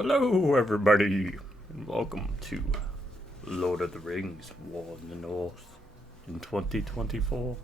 Hello, everybody, and welcome to Lord of the Rings: War in the North in 2024.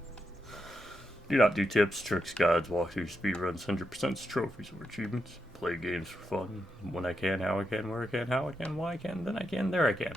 Do not do tips, tricks, guides, walkthroughs, speedruns, 100% trophies, or achievements. Play games for fun. When I can, how I can, where I can, how I can, why I can, then I can, there I can.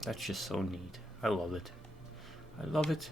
That's just so neat. I love it. I love it.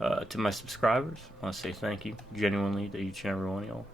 To my subscribers, I want to say thank you, genuinely, to each and every one of y'all.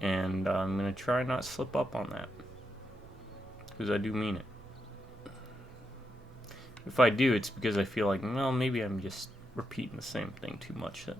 And I'm going to try not slip up on that, because I do mean it. If I do, it's because I feel like, well, maybe I'm just repeating the same thing too much. That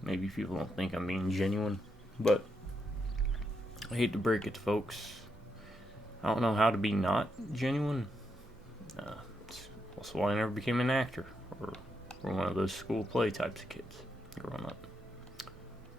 maybe people don't think I'm being genuine, but I hate to break it to folks. I don't know how to be not genuine. It's also why I never became an actor or one of those school play types of kids growing up.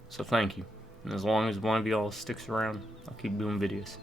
So thank you. And as long as one of y'all sticks around, I'll keep doing videos.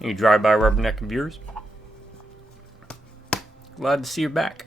You drive by rubbernecking viewers. Glad to see you back.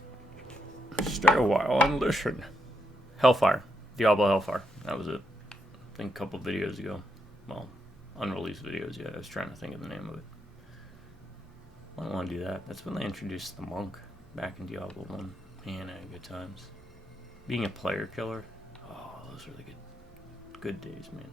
Stay a while and listen. Hellfire. Diablo Hellfire. That was it. I think a couple videos ago. Well, unreleased videos yet. I was trying to think of the name of it. I don't want to do that. That's when they introduced the monk back in Diablo 1. Man, I had good times. Being a player killer, oh, those were the good days, man.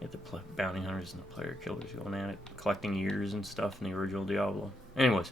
You had the bounty hunters and the player killers going at it, collecting years and stuff in the original Diablo. Anyways,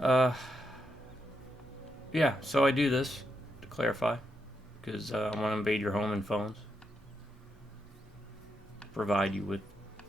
yeah. So I do this to clarify, because I want to invade your home and phones, provide you with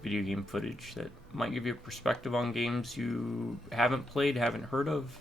video game footage that might give you a perspective on games you haven't played, haven't heard of.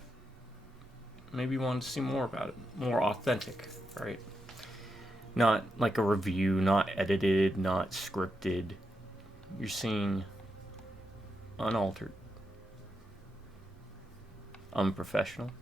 Maybe you want to see more about it, more authentic, right? Not like a review, not edited, not scripted. You're seeing unaltered, unprofessional,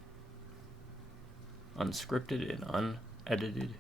unscripted, and unedited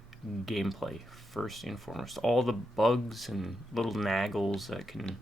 gameplay, first and foremost. All the bugs and little naggles that can,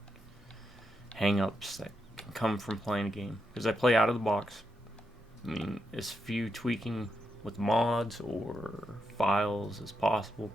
hang-ups that can come from playing a game. Because I play out of the box. I mean, as few tweaking with mods or files as possible,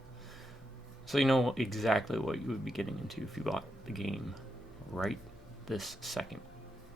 so you know exactly what you would be getting into if you bought the game right this second.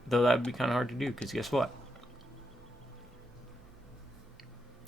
Though that would be kind of hard to do, because guess what?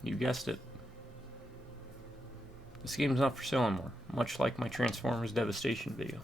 You guessed it. This game's not for sale anymore, much like my Transformers Devastation video.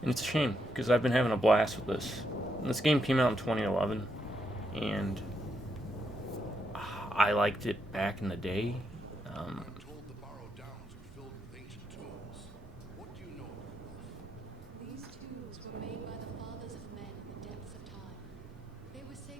And it's a shame, because I've been having a blast with this. And this game came out in 2011, and I liked it back in the day.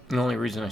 The only reason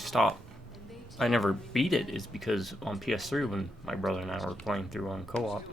I never beat it, is because on PS3, when my brother and I were playing through on co-op,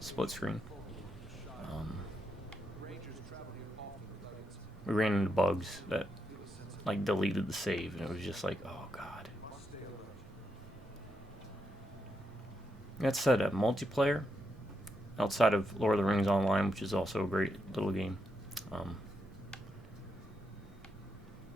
split screen, we ran into bugs that like deleted the save, and it was just like, oh god. That said, multiplayer outside of Lord of the Rings Online, which is also a great little game,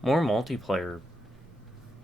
more multiplayer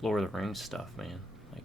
Lord of the Rings stuff, man. Like,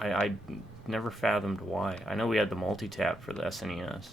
I never fathomed why. I know we had the multi-tap for the SNES.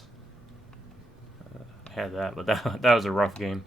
I had that, but that was a rough game.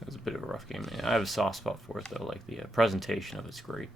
It was a bit of a rough game. I have a soft spot for it, though. Like, the presentation of it's great.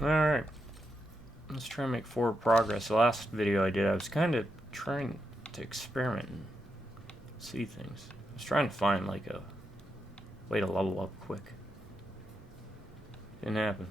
Alright. Let's try and make forward progress. The last video I did, I was kind of trying to experiment and see things. I was trying to find, like, a way to level up quick. Didn't happen.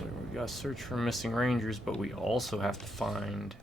We gotta search for missing rangers, but we also have to find.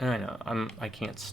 And I know I can't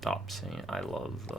stop saying it. I love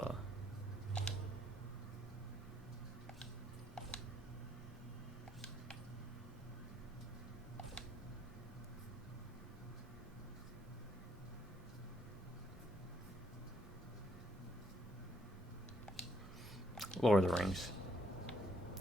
Lord of the Rings.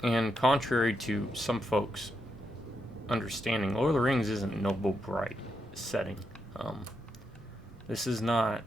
And contrary to some folks, understanding, Lord of the Rings isn't noble bright setting. This is not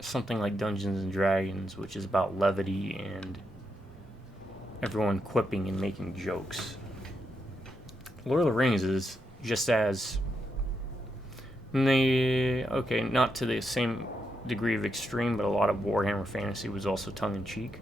something like Dungeons and Dragons, which is about levity and everyone quipping and making jokes. Lord of the Rings is just as okay, not to the same degree of extreme, but a lot of Warhammer fantasy was also tongue-in-cheek.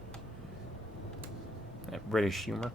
That British humor.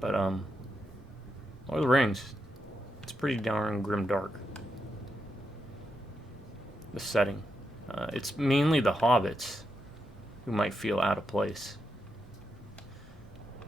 But Lord of the Rings, it's pretty darn grim dark. The setting. It's mainly the hobbits who might feel out of place.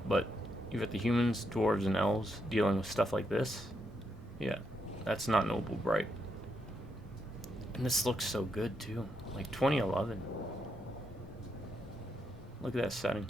But you've got the humans, dwarves, and elves dealing with stuff like this. Yeah, that's not noble bright. And this looks so good too. Like 2011. Look at that setting.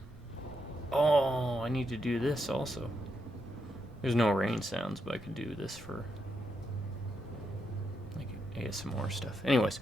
Oh, I need to do this also. There's no rain sounds, but I could do this for like ASMR stuff. Anyways,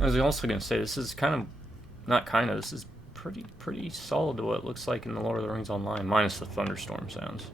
I was also going to say this is this is pretty solid to what it looks like in the Lord of the Rings Online, minus the thunderstorm sounds.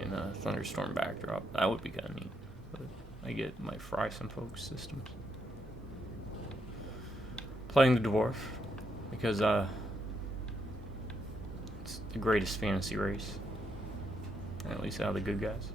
In a thunderstorm backdrop, that would be kind of neat. But I might fry some folks' systems. Playing the dwarf because it's the greatest fantasy race, at least out of the good guys.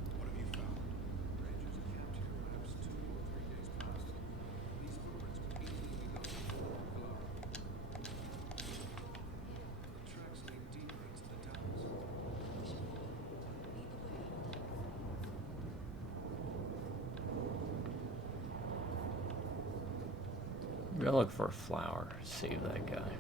Gotta look for a flower. Save that guy.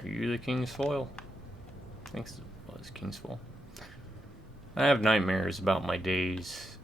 Are you the King's Foil? I think it was King's Foil. I have nightmares about my days.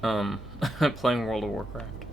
Playing World of Warcraft.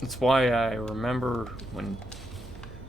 That's why I remember when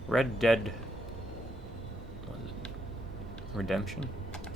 Red Dead Redemption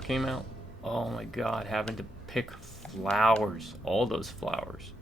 came out. Oh my god, having to pick flowers, all those flowers.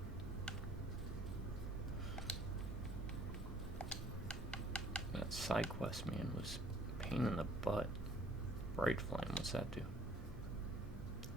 That side quest, man, was a pain in the butt. Bright Flame, what's that do?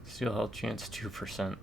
Steel health chance 2%.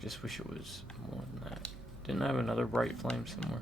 Just wish it was more than that. Didn't I have another Bright Flame somewhere?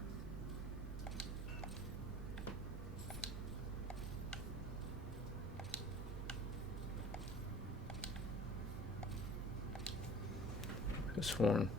Sworn.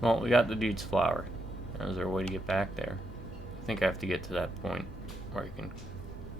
Well, we got the dude's flower. Is there a way to get back there? I think I have to get to that point where I can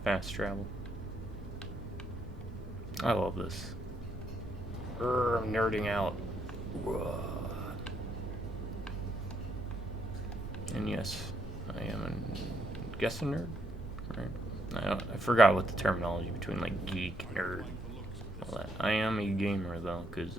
fast travel. I love this. I'm nerding out. And yes, I am a nerd, right? I forgot what the terminology between like geek, nerd, all that. I am a gamer though, because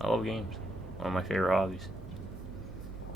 I love games. One of my favorite hobbies.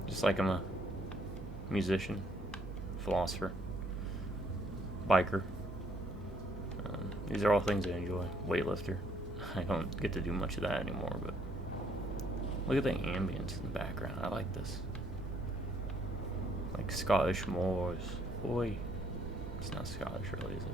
Just like I'm a musician, philosopher, biker. These are all things I enjoy. Weightlifter. I don't get to do much of that anymore, but look at the ambience in the background. I like this. Like Scottish moors. Boy. It's not Scottish, really, is it?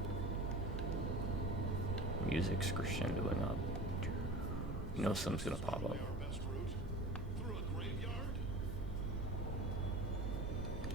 Music's crescendoing up. You know something's gonna pop up.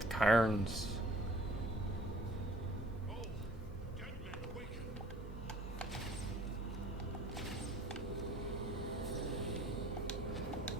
The Cairns.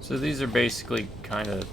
So these are basically kind of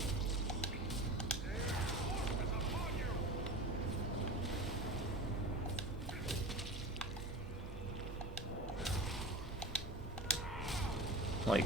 like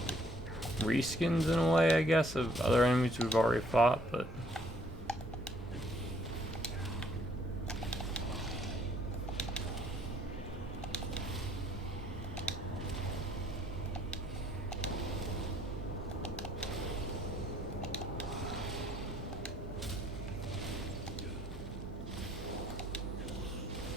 reskins in a way, I guess, of other enemies we've already fought, but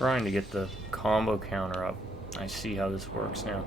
trying to get the combo counter up. I see how this works now.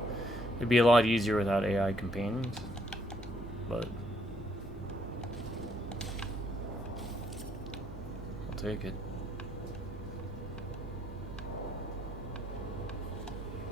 It'd be a lot easier without AI companions, but I'll take it.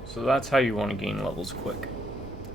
So that's how you want to gain levels quick.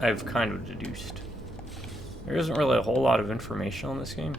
I've kind of deduced. There isn't really a whole lot of information on this game.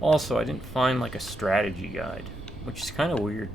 Also, I didn't find like a strategy guide, which is kind of weird.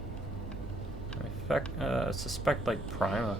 I suspect like Prima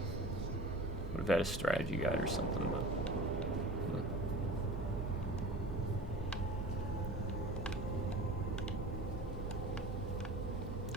would have had a strategy guide or something,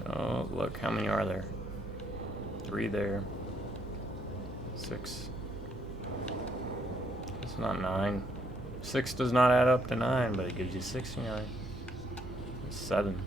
but oh, look, how many are there? 3 there. 6. It's not 9. 6 does not add up to 9, but it gives you 69. 7.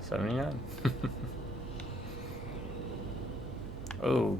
79. Oh.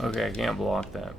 Okay, I can't block that.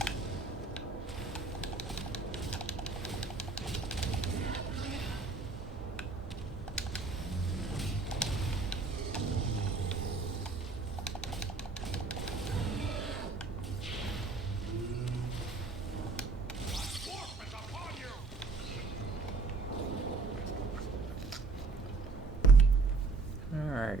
Alright.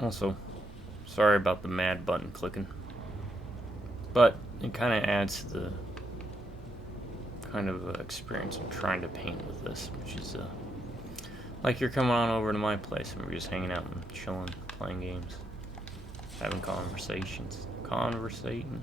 Also, sorry about the mad button clicking. But it kind of adds to the kind of experience I'm trying to paint with this, which is like you're coming on over to my place and we're just hanging out and chilling, playing games, having conversations. Conversating?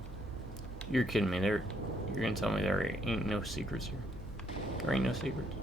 You're kidding me. You're gonna tell me there ain't no secrets here? There ain't no secrets?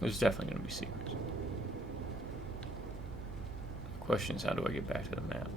There's definitely gonna be secrets. The question is, how do I get back to the map?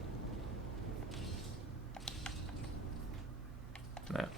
Map.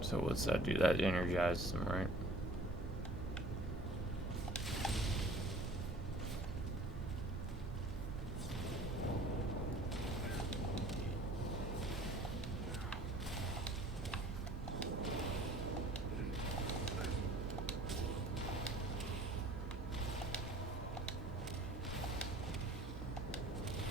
So what's that do? That energizes them, right?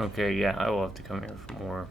Okay, yeah, I will have to come here for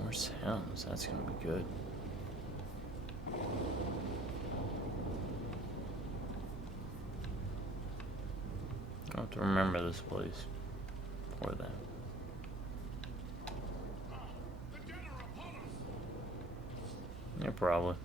more sounds. That's gonna be good. I'll have to remember this place for that. Yeah, probably.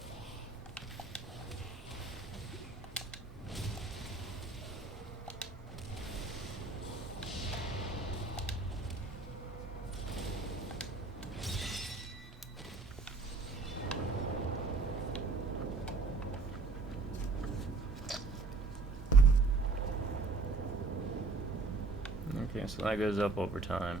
Okay, so that goes up over time.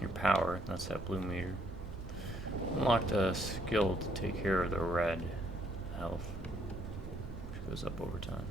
Your power, that's that blue meter. Unlocked a skill to take care of the red health, which goes up over time.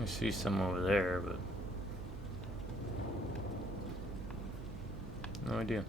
I see some over there, but no idea.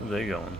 Where are they going?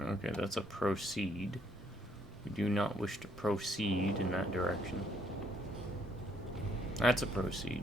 Okay, that's a proceed. We do not wish to proceed in that direction. That's a proceed.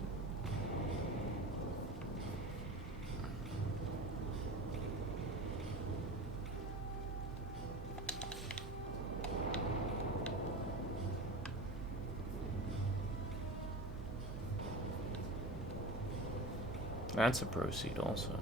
That's a proceed also.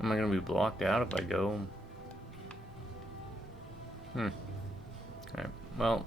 Am I going to be blocked out if I go? Okay, well,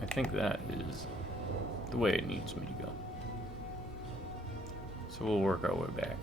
I think that is the way it needs me to go. So we'll work our way back.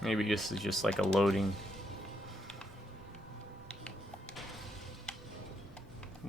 Maybe this is just like a loading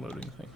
thing.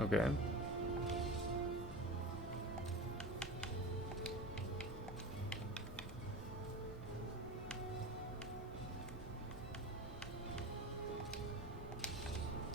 Okay.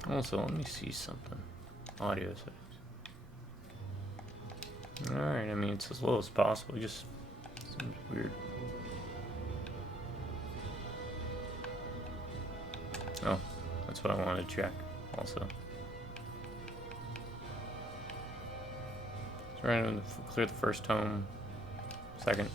Also, let me see something. Audio settings. Alright, I mean, it's as low as possible. It just seems weird. Oh, that's what I wanted to check also. So we're going to clear the first tome, second,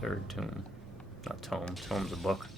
third tome. Not tome, tome's a book.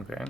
Okay.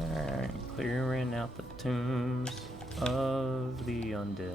Alright, clearing out the tombs of the undead.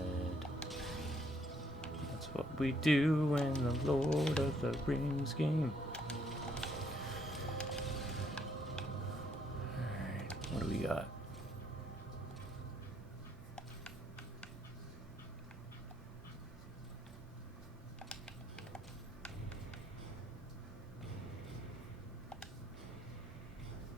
That's what we do in the Lord of the Rings game. Alright, what do we got?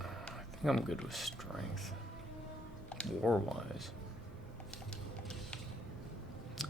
I think I'm good with strength. War-wise.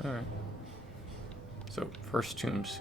Alright. So, first tomb's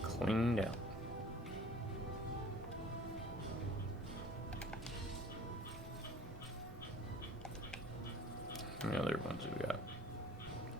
cleaned out. How many other ones do we got?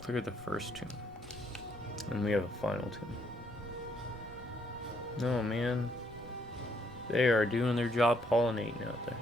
Clear the first tomb. And we have a final tomb. No, man. They are doing their job pollinating out there.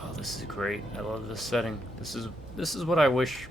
Oh, this is great. I love this setting. This is what I wish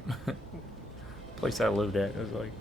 place I lived at. It was like,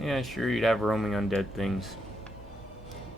yeah, sure, you'd have roaming undead things.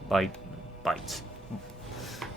Bites.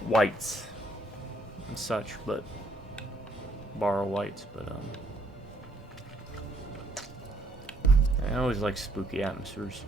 Whites. And such, but borrow whites, but I always like spooky atmospheres.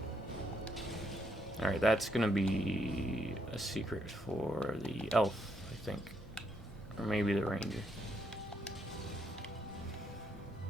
Alright, that's gonna be a secret for the elf, I think. Or maybe the ranger.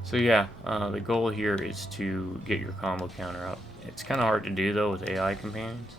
So yeah, the goal here is to get your combo counter up. It's kind of hard to do though with AI companions.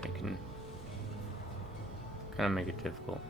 They can kind of make it difficult.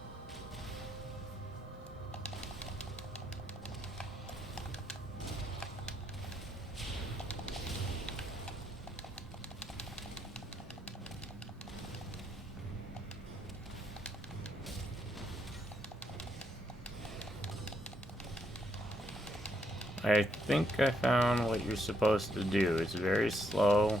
I think I found what you're supposed to do. It's very slow.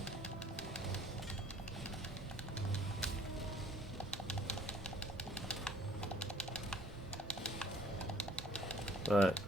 But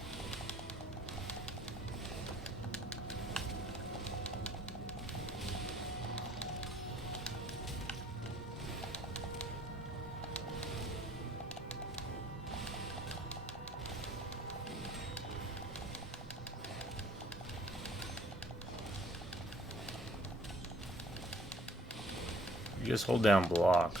you just hold down block.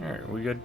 Alright, we good?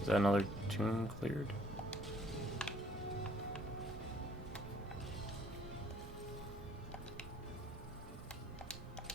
Is that another tomb cleared?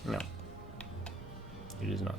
No. It is not.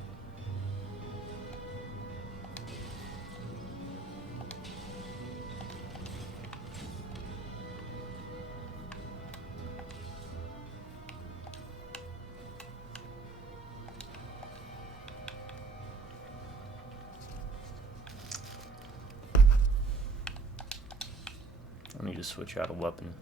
I need to switch out a weapon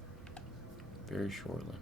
very shortly.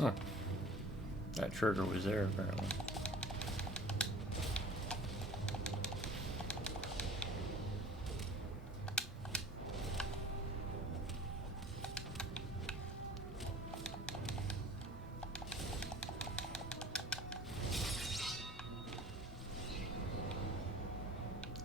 Oh, that trigger was there apparently.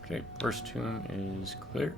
Okay, first tomb is clear.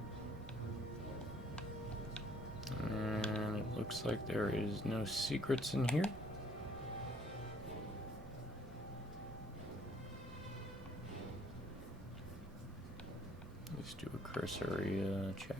And it looks like there is no secrets in here. Let's do a cursory check.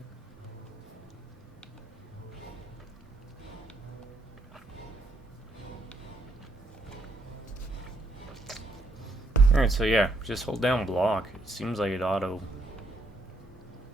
Alright, so yeah, just hold down block. It seems like it auto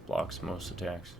blocks most attacks.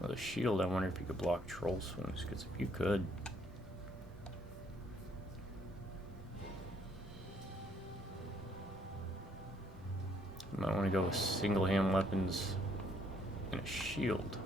With a shield, I wonder if you could block troll swings, because if you could... You might want to go with single hand weapons and a shield.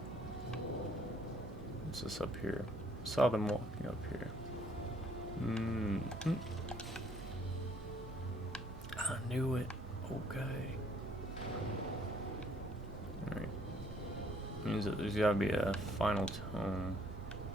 What's this up here? Saw them walking up here. I knew it. Okay. Alright. Means that there's gotta be a final tome.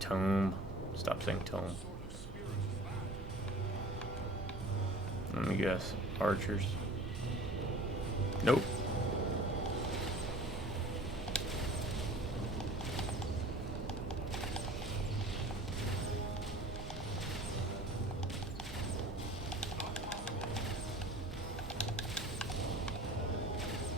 Tome. Stop saying tome. Let me guess. Archers. Nope.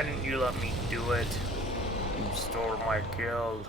Why didn't you let me do it? You stole my kill.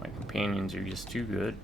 My companions are just too good.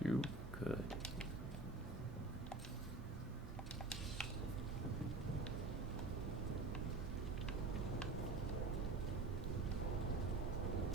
Too good.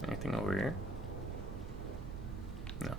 Anything over here? No.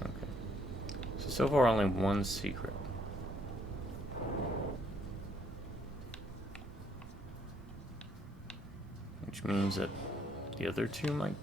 Okay. So far only one secret. Which means that the other two might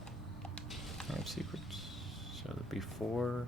have secrets. So there'd be 4.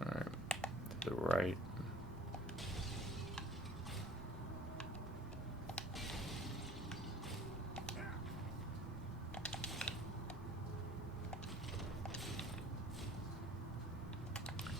Alright, to the right.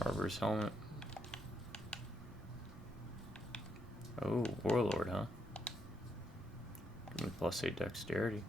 Harbor's helmet. Oh, Warlord, huh? Give me +8 dexterity.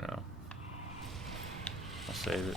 No. I'll save it.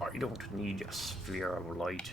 I don't need a sphere of light.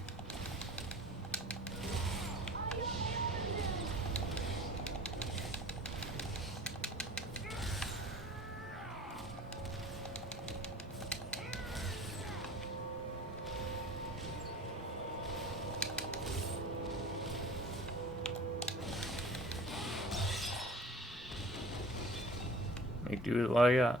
Make do with what I got.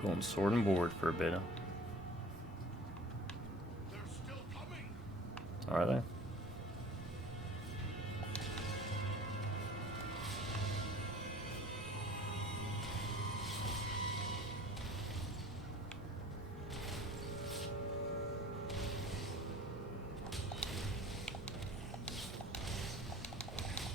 Going sword and board for a bit, huh? Are they?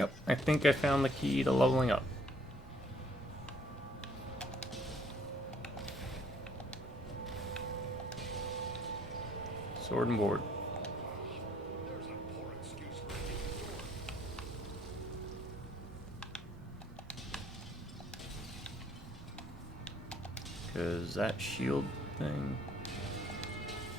Yep, I think I found the key to leveling up. Sword and board. Because that shield thing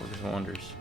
works wonders.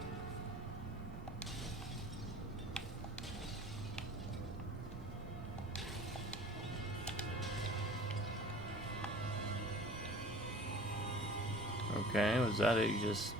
Okay, was that it? You just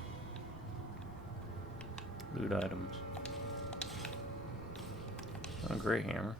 loot items. Oh, great hammer.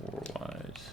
War-wise.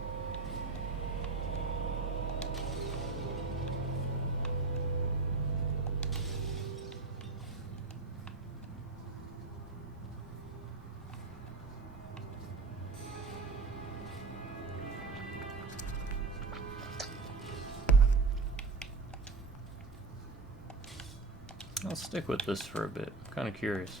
I'll stick with this for a bit. I'm kind of curious.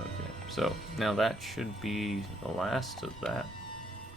Okay, so now that should be the last of that,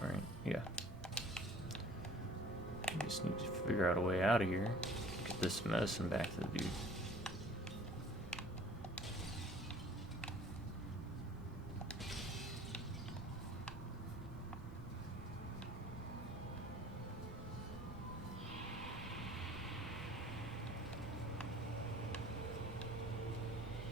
right? Yeah. I just need to figure out a way out of here. Get this medicine back to the dude.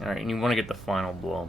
Alright, and you want to get the final blow.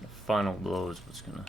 The final blow is what's gonna...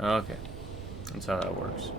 Okay, that's how that works.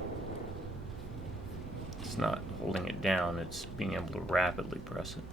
It's not holding it down, it's being able to rapidly press it.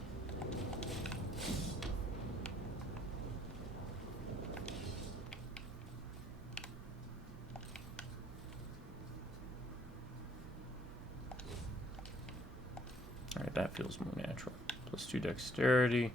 Alright, that feels more natural. +2 dexterity.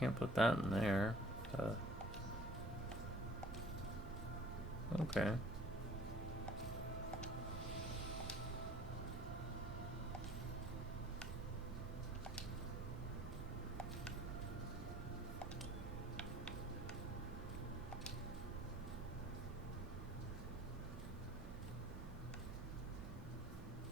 Can't put that in there. Okay.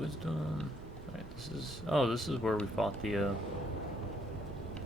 wisdom. Alright, this is... Oh, this is where we fought the,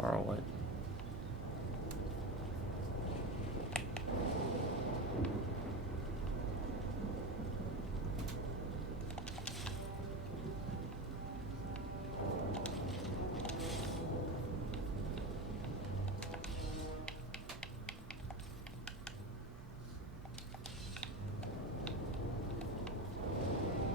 Barrows.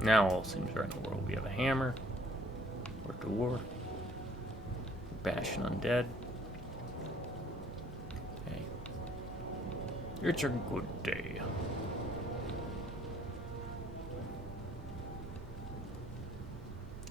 Now all seems right in the world. We have a hammer. We're at war. Bashing undead. Hey. It's a good day.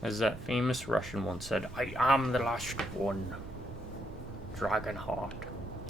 As that famous Russian once said, I am the last one. Dragonheart.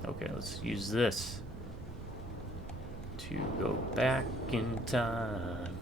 Okay, let's use this to go back in time.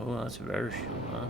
Oh, that's very shield, huh?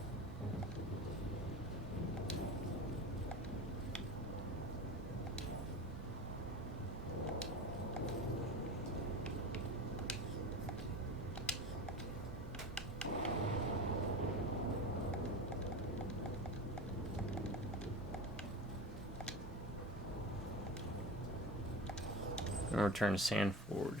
And return to Sanford.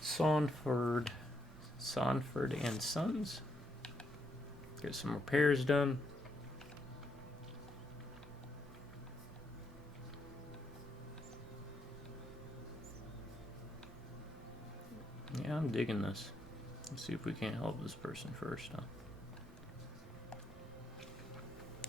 Sanford and Sons. Get some repairs done. Yeah, I'm digging this. Let's see if we can't help this person first, huh?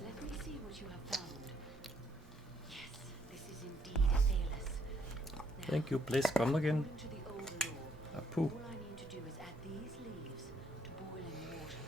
Let me see what you have found. Yes, this is indeed fearless. Now, Thank you, please come again. according to the older law, Apu. all I need to do is add these leaves to boiling water.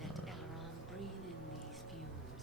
Let Elran breathe in these fumes.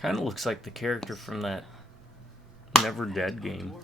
Kind of looks like the character from that Never Dead game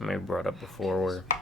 I may have brought up before, where I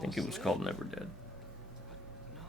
think it was called Never Dead. But no,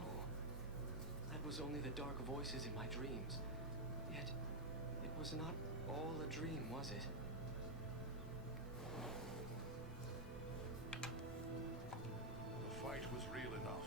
that was only the dark voices in my dreams. Yet, it was not all a dream, was it? The fight was real enough.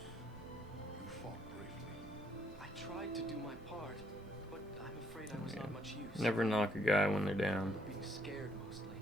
You fought bravely. I tried to do my part, but I'm afraid I was not much use. Never knock a guy when they're down. Being scared mostly.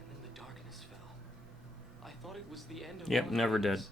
And then the darkness fell. I thought it was the end of Yep, all Never Dead. things.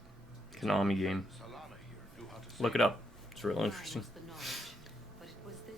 Konami game. Salana here knew how to Look it up. It's real interesting.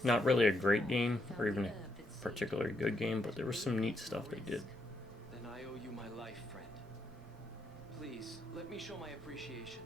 Not really a great game, or even a particularly good game, but there was some neat stuff they did. Then I owe you my life, friend. Please, let me show my appreciation.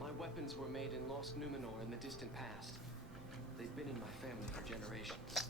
My weapons were made in Lost Numenor in the distant past. They've been in my family for generations.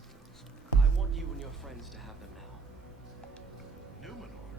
I want you and your friends to have them now. Numenor?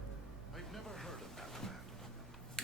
I've never heard of that land.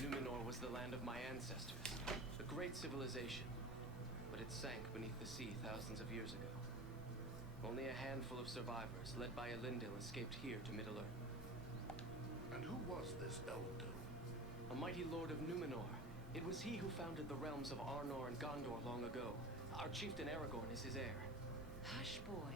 Numenor was the land of my ancestors, a great civilization, but it sank beneath the sea thousands of years ago. Only a handful of survivors, led by Elendil, escaped here to Middle-earth. And who was this Elendil? A mighty lord of Numenor. It was he who founded the realms of Arnor and Gondor long ago. Our chieftain Aragorn is his heir. Hush, boy.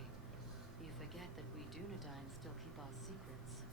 You forget that we Dunedain still keep our secrets.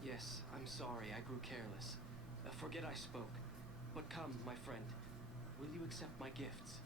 Yes, I'm sorry, I grew careless. Forget I spoke. But come, my friend. Will you accept my gifts?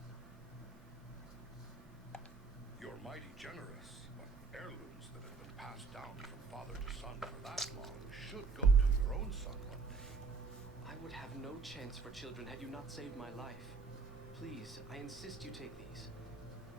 You're mighty generous, but heirlooms that have been passed down from father to son for that long should go to your own son one day. I would have no chance for children had you not saved my life. Please, I insist you take these.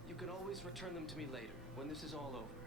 You can always return them to me later, when this is all over.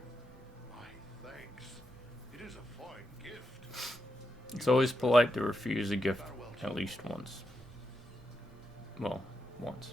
My thanks. It is a fine gift. It's always polite to refuse a gift at least once. Well, once.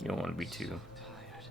You don't want to be too... So tired.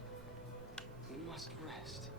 You must rest.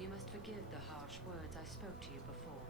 You must forgive the harsh words I spoke to you before.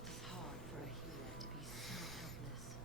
It is hard for a healer to be so helpless.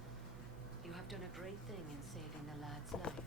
You have done a great thing in saving the lad's life.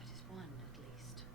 That is one, at least.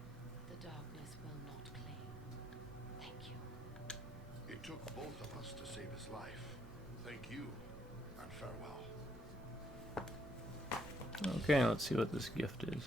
The darkness will not claim. Thank you. It took both of us to save his life. Thank you, and farewell. Okay, let's see what this gift is.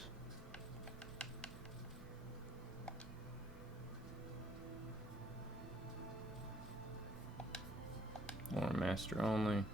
More master only.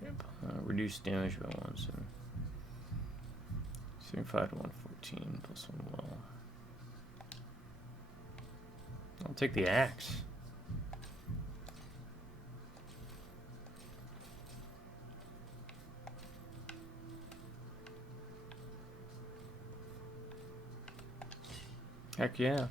Yep. Reduce damage by 1, so 75 to 114 plus 1 well. I'll take the axe. Heck yeah.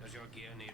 Does your gear need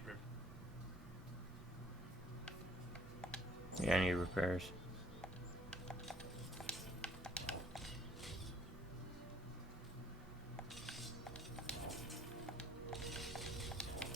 Yeah, I need repairs.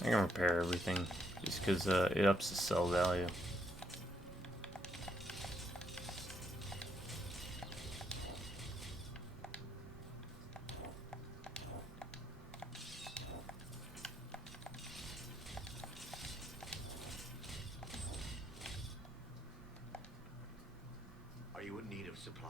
I can repair everything just because it ups the sell value. Are you in need of supplies?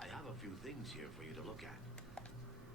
I have a few things here for you to look at.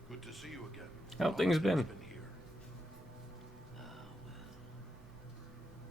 Good to see you again. How have things been? Here. Ah, well.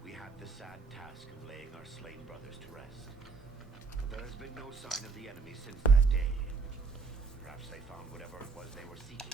We had the sad task of laying our slain brothers to rest. But there has been no sign of the enemy since that day. Perhaps they found whatever it was they were seeking.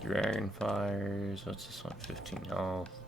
Dragon fires. What's this one? 15 health.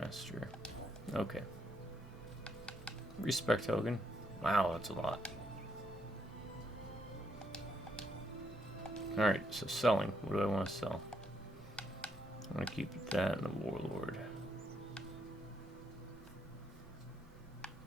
Master. Okay. Respect token. Wow, that's a lot. Alright, so selling. What do I want to sell? I want to keep that and the Warlord.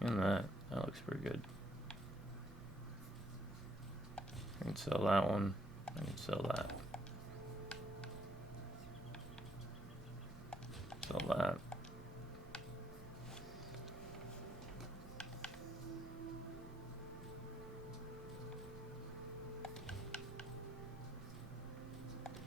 And that. That looks pretty good. I can sell that one. I can sell that. Sell that.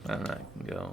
And that can go.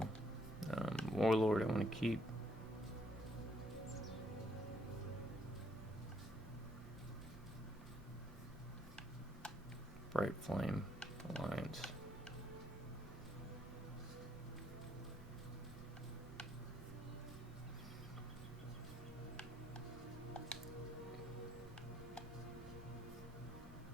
Warlord I want to keep. Bright Flame Alliance.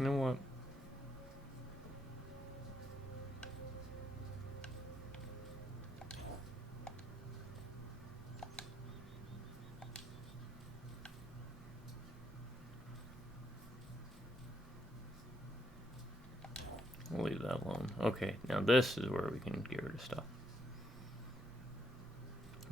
You know what? We'll leave that alone. Okay, now this is where we can get rid of stuff.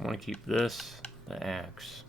I want to keep this, the axe.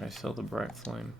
I sell the Bright Flame.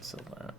Sell that.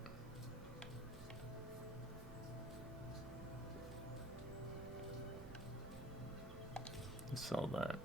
Sell that.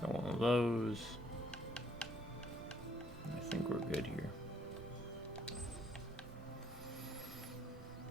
Sell one of those. I think we're good here.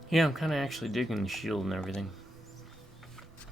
Yeah, I'm kind of actually digging the shield and everything.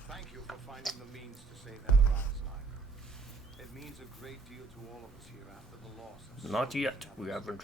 Thank you for finding the means to save Elrond's life. It means a great deal to all of us here after the loss of Not so yet. many We others. haven't.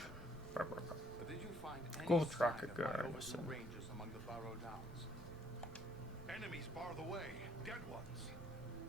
But did you find any Go sign track of a my guard, overdue son. rangers among the Barrow Downs? Enemies bar the way. Dead ones.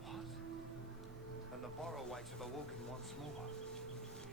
What? And the Barrow Whites have awoken once more.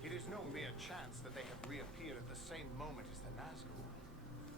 It is no mere chance that they have reappeared at the same moment as the Nazgul.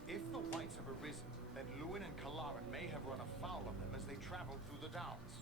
If the Whites have arisen, then Lewin and Kalaran may have run afoul of them as they traveled through the Downs.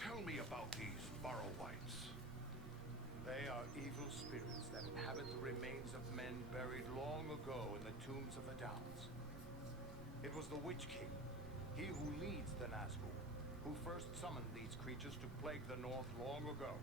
Tell me about these Barrow Whites. They are evil spirits that inhabit the remains of men buried long ago in the tombs of the Downs. It was the Witch King, he who leads the Nazgul, who first summoned these creatures to plague the North long ago.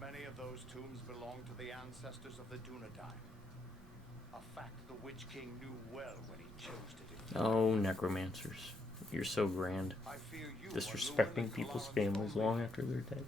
Many of those tombs belong to the ancestors of the Dunedain. A fact the Witch King knew well when he chose to defeat. Oh, necromancers. You're so grand. I fear you Disrespecting people's families long after they're dead.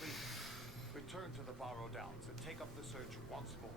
Please, return to the Barrow Downs and take up the search once more.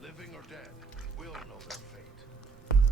Living or dead, we'll know their fate.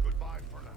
Goodbye for now.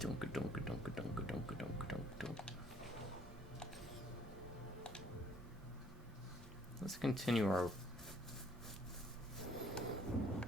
Dunka dunka dunka dunka dunka dunka dunka dunka. Let's continue our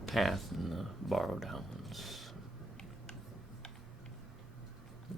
path in the Barrow Downs.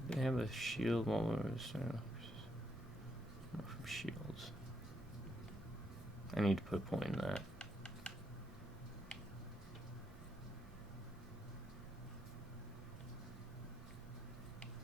They have a shield while we're from shields. I need to put a point in that.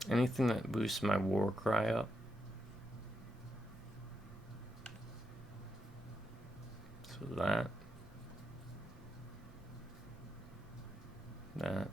Anything that boosts my war cry up. So that. I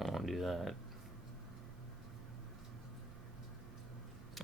don't want to do that.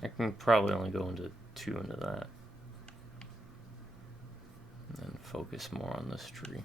I can probably only go into 2 into that. And then focus more on this tree.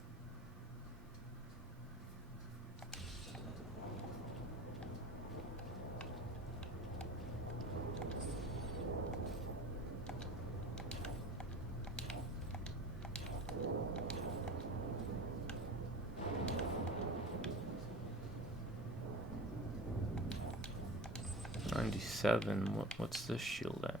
What's this shield at?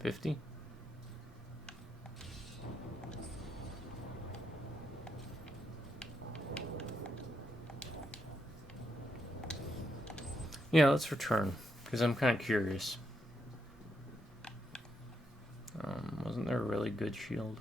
50? Yeah, let's return, because I'm kind of curious. Wasn't there a really good shield?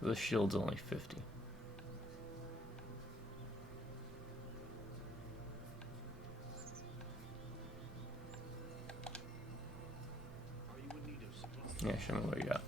So the shield's only 50. Yeah, show me what you got.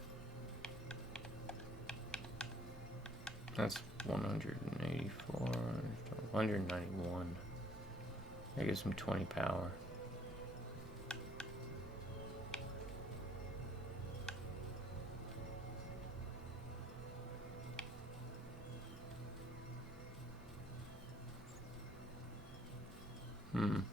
That's 184, 191. That gives him 20 power.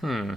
Hmm.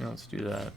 Yeah, let's do that.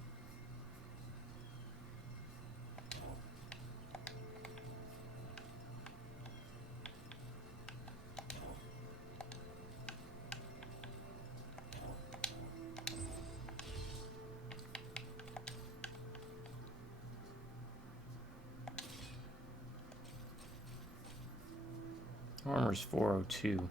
Armor's 402.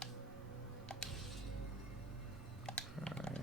Alright.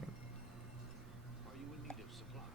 Are you in need of supplies?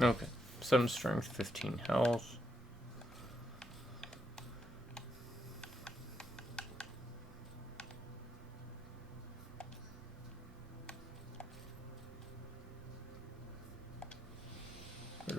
Okay. 7 strength, 15 health.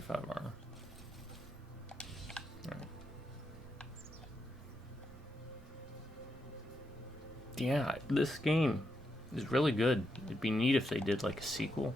Armor. Right. Yeah, this game is really good. It'd be neat if they did like a sequel.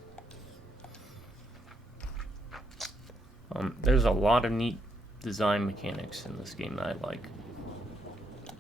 There's a lot of neat design mechanics in this game that I like.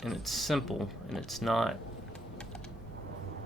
And it's simple, and it's not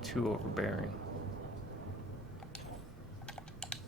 too overbearing.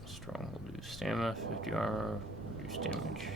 Stronghold, do stamina, 50 armor, reduce damage.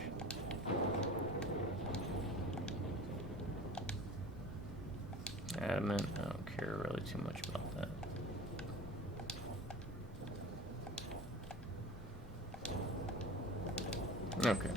Adamant, I don't care really too much about that. Okay.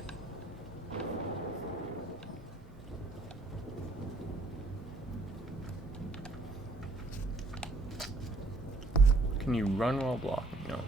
Can you run while blocking? No.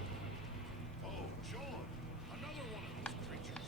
Oh, John, another one of those creatures.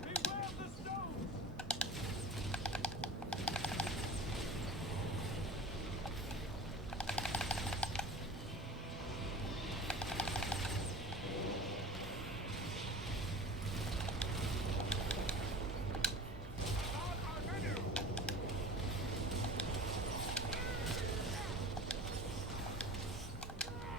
Beware the stones!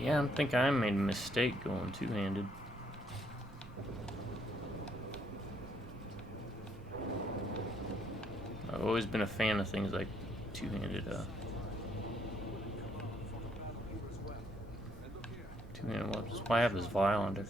Yeah, I think I made a mistake going two-handed. I've always been a fan of things like two-handed weapons. Why have this vial on it?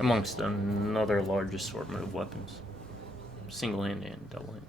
Amongst another large assortment of weapons. Single-handed and double-handed.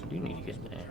I do need to get an axe.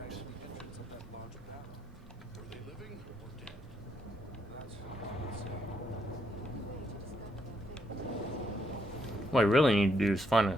What I really need to do is find a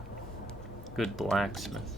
good blacksmith.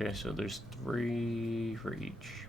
Okay, so there's 3 for each.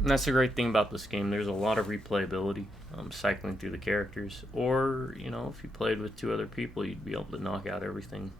And that's the great thing about this game. There's a lot of replayability, cycling through the characters. Or, you know, if you played with 2 other people, you'd be able to knock out everything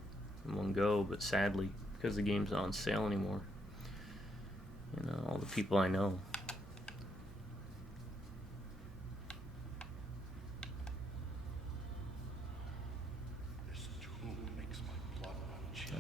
in one go. But sadly, because the game's not on sale anymore, you know, all the people I know.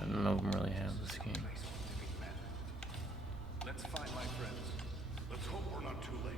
None of them really have this game. Let's find my friends. Let's hope we're not too late.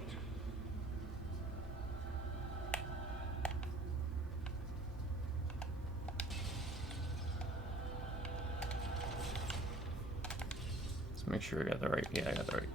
Let's make sure I got the right. Yeah, I got the right.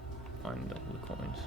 Find double the coins.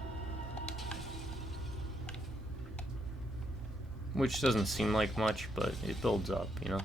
Which doesn't seem like much, but it builds up, you know.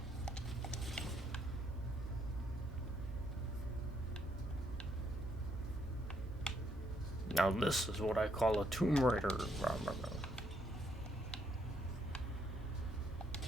Now this is what I call a Tomb Raider.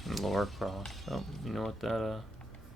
And Laura Croft. Oh, you know what that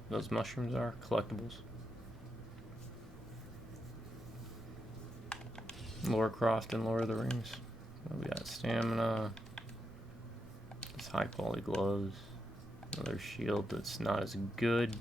those mushrooms are? Collectibles. Laura Croft and Lord of the Rings. What we got? Stamina. It's high quality gloves. Another shield that's not as good.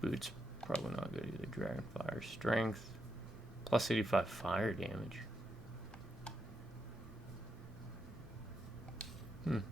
Boots probably not good either. Dragon Fire. Strength. Plus 85 fire damage. Maybe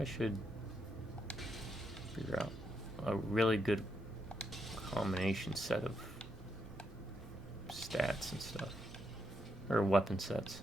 I should figure out a really good combination set of stats and stuff. Or weapon sets.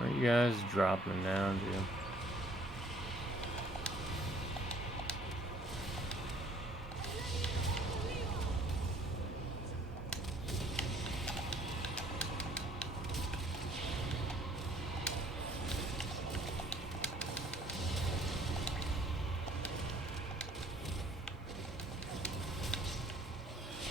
Are you guys dropping down, dude?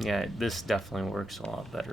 Yeah, this definitely works a lot better.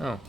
Oh.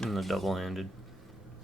And the double-handed.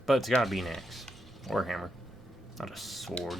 But it's gotta be an axe. Or a hammer. Not a sword.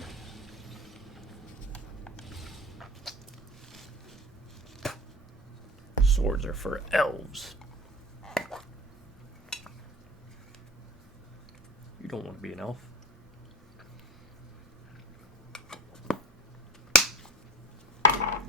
Swords are for elves. You don't want to be an elf. Alright,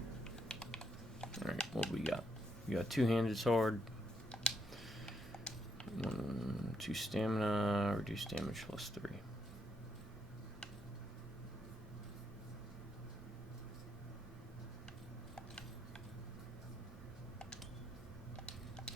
what do we got? We got a two-handed sword. 2 stamina, reduce damage plus 3.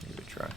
Give it a try.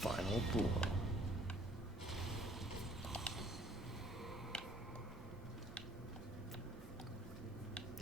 Final blow.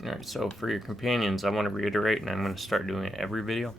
Alright, so for your companions, I want to reiterate, and I'm going to start doing it every video.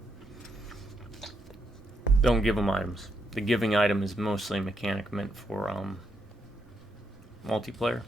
Don't give them items. The giving item is mostly a mechanic meant for multiplayer.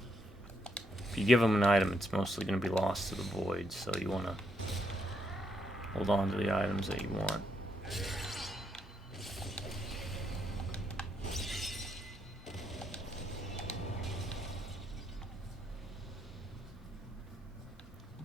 If you give them an item, it's mostly going to be lost to the void, so you want to hold on to the items that you want.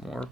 More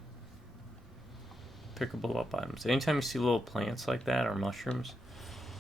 pickable up items. Anytime you see little plants like that or mushrooms,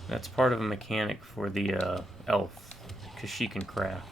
that's part of a mechanic for the elf, because she can craft.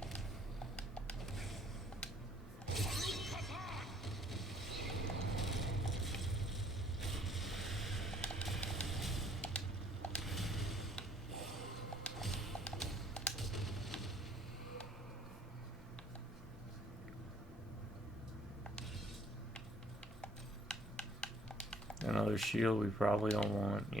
Another shield we probably don't want. Yeah.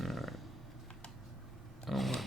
Alright. Oh, look.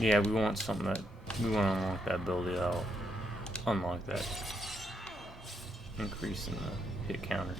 Yeah, we want something that we want to unlock that ability that'll unlock that increase in the hit counter.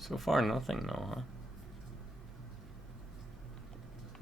So far, nothing though, huh?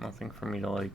Nothing for me to like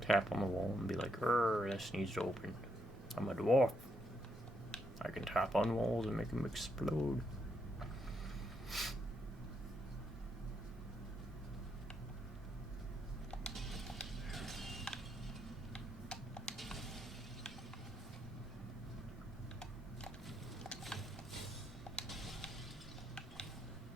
tap on the wall and be like, this needs to open. I'm a dwarf. I can tap on walls and make them explode.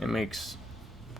It makes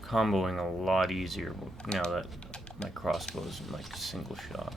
comboing a lot easier now that my crossbow is like single shot.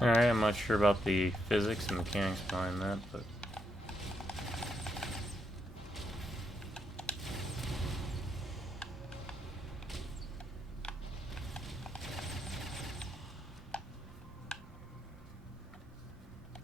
Alright, I'm not sure about the physics and mechanics behind that, but...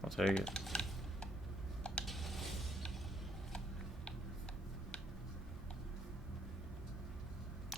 I'll take it.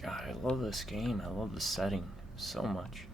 God, I love this game. I love the setting so much.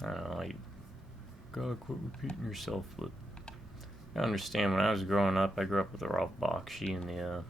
I don't know, like... God, quit repeating yourself, but I understand when I was growing up, I grew up with the Ralph Bakshi and the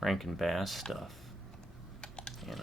Rankin Bass stuff, and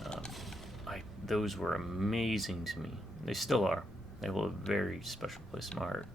those were amazing to me. They still are. They hold a very special place in my heart.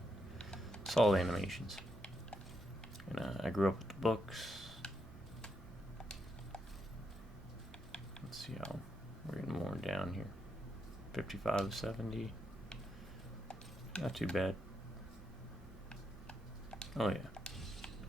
Solid animations. And I grew up with the books. Let's see how we're getting worn down here. 55, 70. Not too bad. Oh yeah.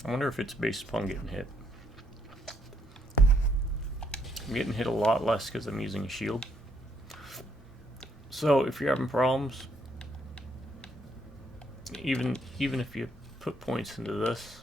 I wonder if it's based upon getting hit. I'm getting hit a lot less because I'm using a shield. So if you're having problems, even if you put points into this,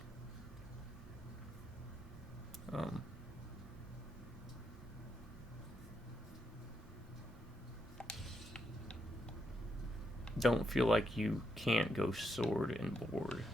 don't feel like you can't go sword and board.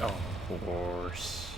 Oh, of course.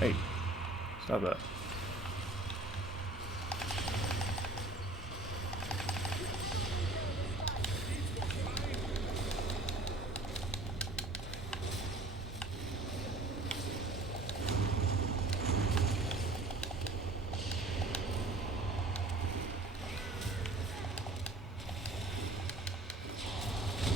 Hey, stop that.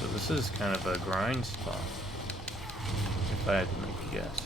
So this is kind of a grind spot, if I had to make a guess.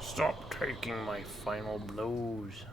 Stop taking my final blows.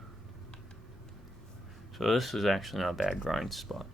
So this is actually not a bad grind spot.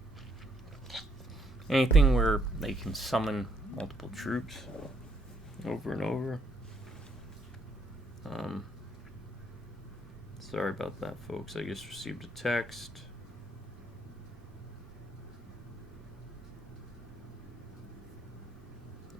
Anything where they can summon multiple troops over and over. Sorry about that, folks. I just received a text.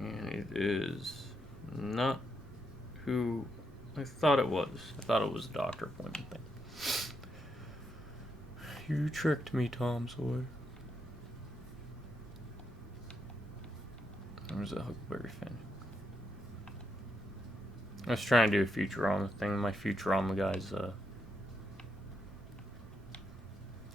And it is not who I thought it was. I thought it was a doctor appointment thing. You tricked me, Tom Sawyer. Where's that Huckleberry Finn? I was trying to do a Futurama thing. My Futurama guy's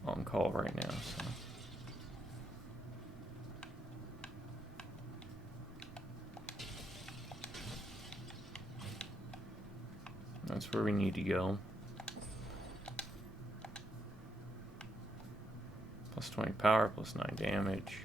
on call right now, so. That's where we need to go. Plus 20 power, plus 9 damage.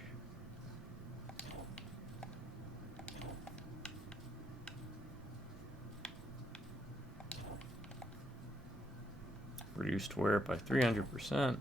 reduced wear by 300%.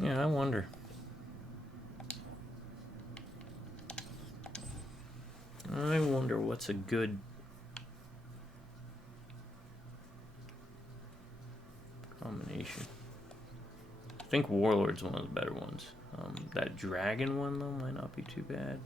Yeah, I wonder. I wonder what's a good combination. I think Warlord's one of the better ones. That Dragon one though might not be too bad.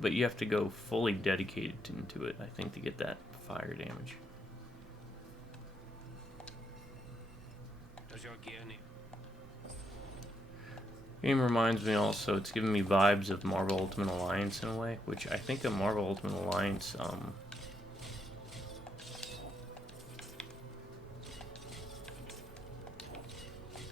But you have to go fully dedicated into it, I think, to get that fire damage. Does your gear need? Game reminds me also, it's giving me vibes of Marvel Ultimate Alliance in a way, which I think of Marvel Ultimate Alliance,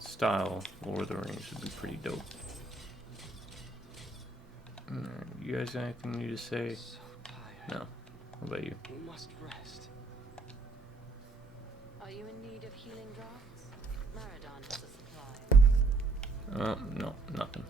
style, Lord of the Rings would be pretty dope. Alright, you guys got anything new to say? So tired. No. What about you? We must rest. Are you in need of healing drafts? Maradon has a supply. No, nothing.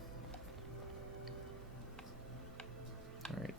Alright,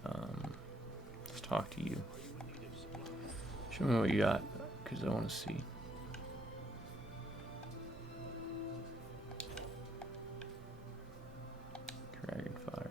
let's talk to you. Show me what you got, because I want to see. Dragonfire.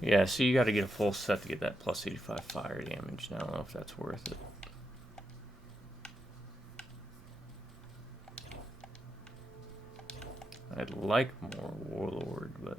Yeah, so you got to get a full set to get that plus 85 fire damage. Now I don't know if that's worth it. I'd like more Warlord, but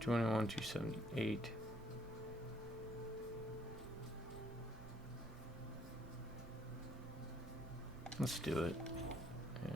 221, 278. Let's do it. Yeah.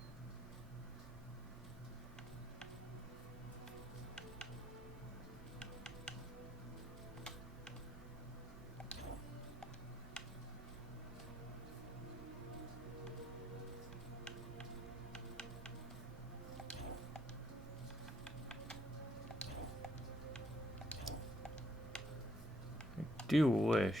Do wish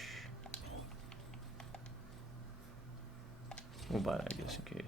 we'll buy that just in case.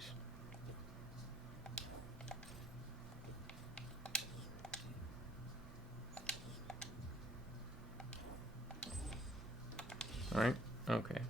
Alright, okay.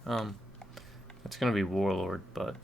That's gonna be Warlord, but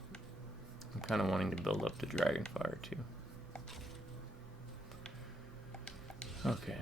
I'm kinda wanting to build up the Dragonfire too. Okay.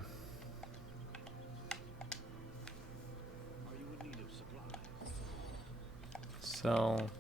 So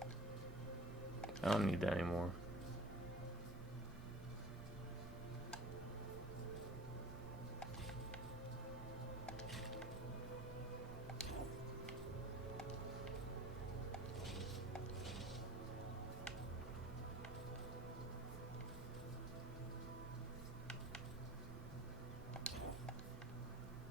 I don't need that anymore.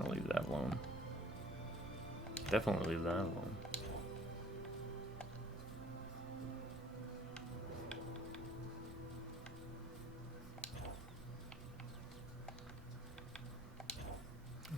I'll leave that alone. Definitely leave that alone.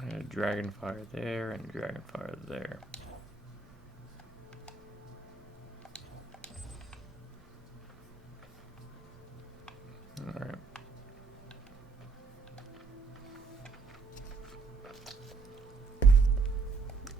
I had a Dragonfire there and a Dragonfire there. Alright.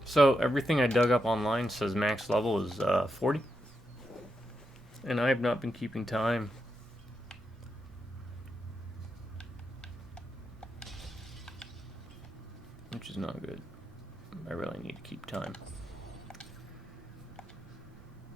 So everything I dug up online says max level is 40. And I have not been keeping time. Which is not good. I really need to keep time.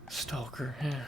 Stalker, yeah.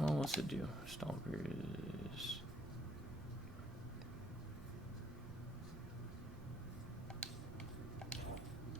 Well, what's it do? Stalker is...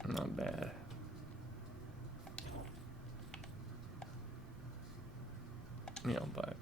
not bad. Yeah, I'll buy it.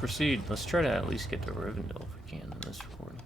proceed. Let's try to at least get to Rivendell if we can in this recording.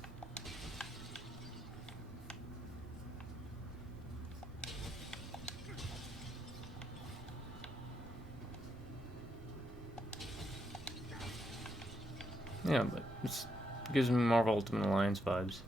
Yeah, but it gives me Marvel Ultimate Alliance vibes.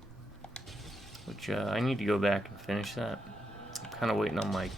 Which, I need to go back and finish that. I'm kind of waiting on my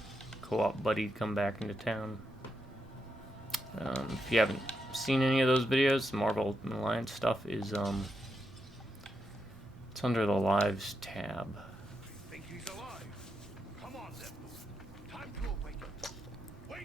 co-op buddy to come back into town. If you haven't seen any of those videos, the Marvel Ultimate Alliance stuff is, it's under the Lives tab. Think he's alive? Come on, then. Time to awaken.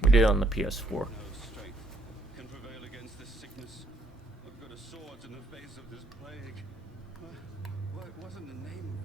We did it on the PS4. No strength can prevail against this sickness. I've got a sword in the face of this plague. Well, it wasn't the name.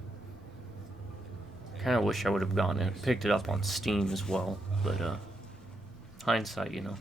Kind of wish I would have gone and picked it up on Steam as well, but hindsight, you know.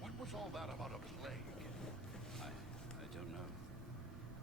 What was all that about a plague? I don't know.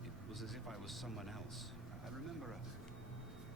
It was as if I was someone else. I remember a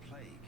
plague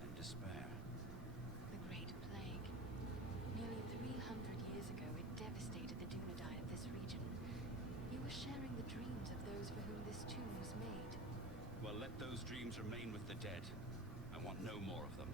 and despair. The Great Plague. Nearly 300 years ago, it devastated the Dunedain of this region. You were sharing the dreams of those for whom this tomb was made. Well, let those dreams remain with the dead. I want no more of them.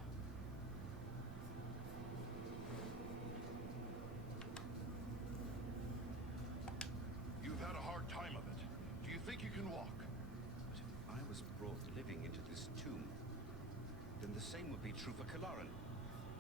You've had a hard time of it. Do you think you can walk? But if I was brought living into this tomb, then the same would be true for Kalaran.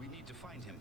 We need to find him.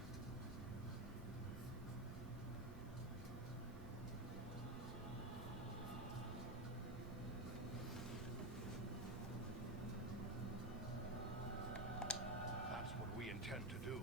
That's what we intend to do.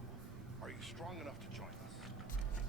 Are you strong enough to join us?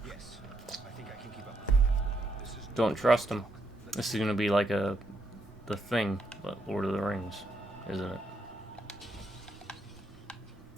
Yes, I think I can keep up with him. This is Don't trust him. This is gonna be like The Thing, but Lord of the Rings, isn't it?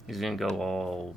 He's gonna go all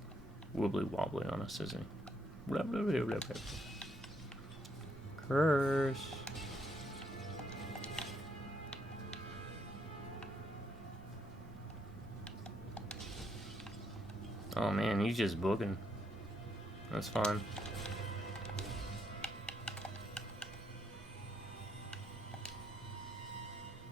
wibbly wobbly on us, isn't he? Blah, blah, blah, blah, blah. Curse. Oh man, he's just booking. That's fine.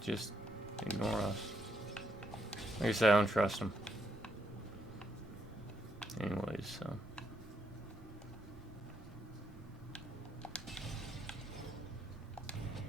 Just ignore us. Like I said, I don't trust him. Anyways, so.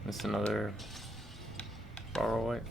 This another Borrow White.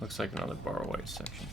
Looks like another Borrow White section.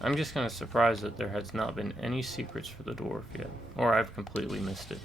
I'm just kind of surprised that there has not been any secrets for the dwarf yet. Or I've completely missed it.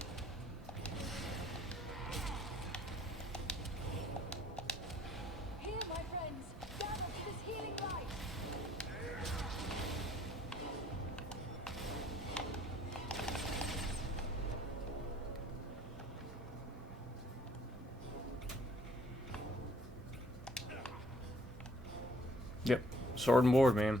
Yep, sword and board, man.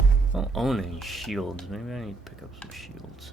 I don't own any shields. Maybe I need to pick up some shields.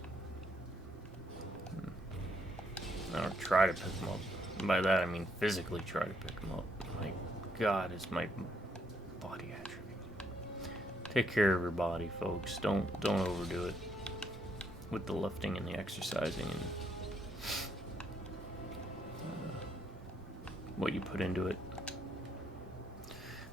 I don't try to pick them up. And by that I mean physically try to pick them up. My God, it's my body atrophy. Take care of your body, folks. Don't overdo it with the lifting and the exercising and what you put into it.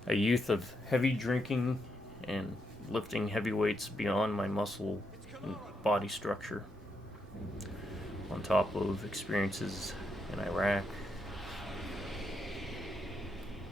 A youth of heavy drinking and lifting heavy weights beyond my muscle and body structure, on top of experiences in Iraq,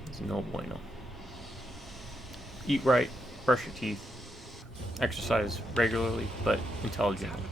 it's no bueno. Eat right, brush your teeth, exercise regularly but intelligently.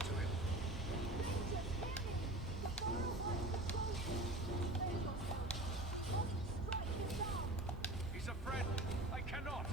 He's a friend. I cannot.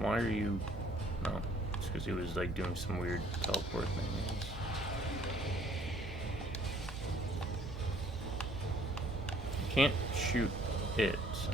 Why are you... No, it's because he was like doing some weird teleport thing. You can't shoot it, so...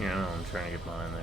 Yeah, I'm trying to get behind there.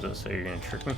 Does that say you're gonna trick me?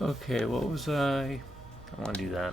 Okay, what was I want to do that.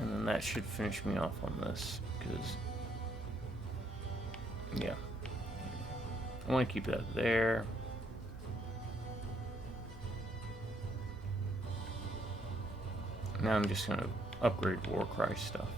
And then that should finish me off on this, because... yeah. I want to keep that there. Now I'm just going to upgrade Warcry stuff.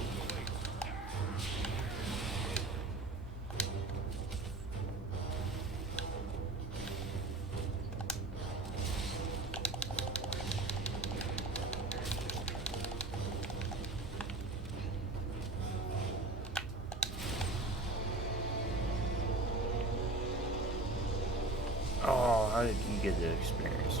get the experience.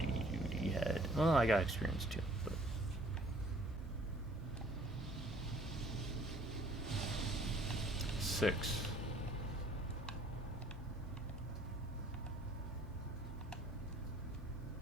Duty head. Well, I got experience too, but. Six.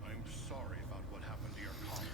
I'm sorry about what happened to your colleague.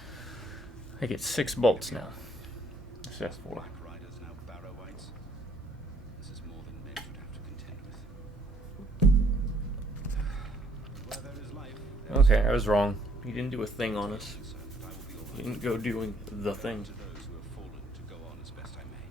I get 6 bolts now. That's 4. Black Riders now Barrowites. This is more than men should have to contend with. Where there is life, there is Okay, I was wrong. He didn't do a thing on us. so I will be all He right. didn't go doing the thing. To those who have fallen to go on as best I may.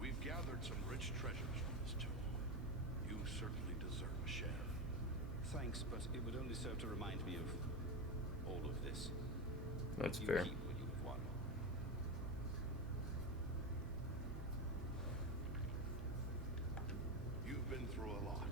We've gathered some rich treasures from this tomb. You certainly deserve a share. Thanks, but it would only serve to remind me of all of this. That's You fair. keep what you have won. You've been through a lot.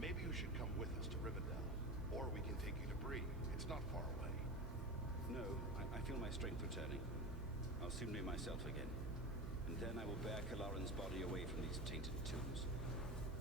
Maybe you should come with us to Rivendell. Or we can take you to Bree. It's not far away. No, I feel my strength returning. I'll soon be myself again. And then I will bear Kalaran's body away from these tainted tombs.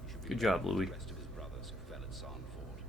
He should be Good job, buried with Louis. the rest of his brothers who fell at Sarnford.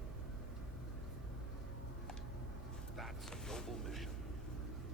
That's a noble mission.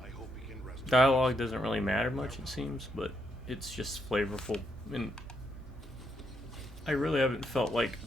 I hope we can rest. Dialogue doesn't really matter much, it seems, but it's just flavorful. And I really haven't felt like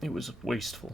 it was wasteful.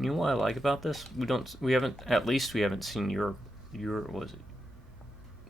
You know what I like about this? We haven't seen your was it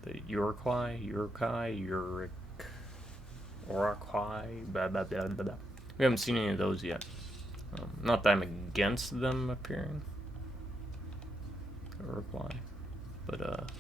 the Urukai, blah, blah, blah, blah, blah. We haven't seen any of those yet. Not that I'm against them appearing. Urukai, but what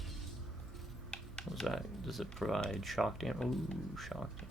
was that? Does it provide shock damage? Ooh, shock damage.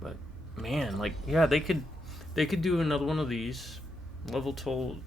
But man, like, yeah, they could do another one of these. Level told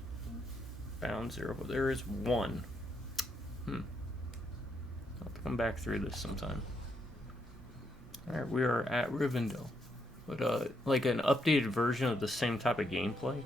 bound 0, but there is one. I'll have to come back through this sometime. Alright, we are at Rivendell. But like an updated version of the same type of gameplay.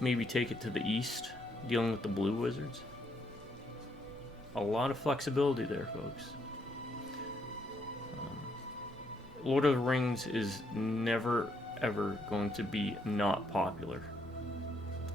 Maybe take it to the east, dealing with the blue wizards. A lot of flexibility there, folks. Lord of the Rings is never, ever going to be not popular.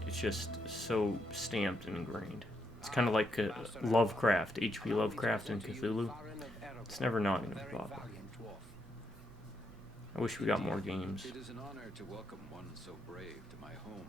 It's just so stamped and ingrained. It's kind of like Lovecraft, H.P. Lovecraft and Cthulhu. It's never not going to be popular. I wish we got more games It is an honor to welcome one so brave to my home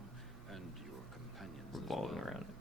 and your companions as revolving well. around it.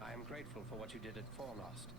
I am grateful for what you did at Fornost.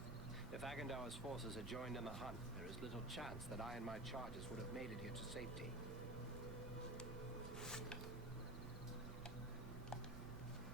If Agandar's forces had joined in the hunt, there is little chance that I and my charges would have made it here to safety.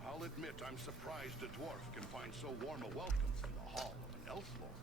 I'll admit I'm surprised a dwarf can find so warm a welcome in the hall of an elf lord.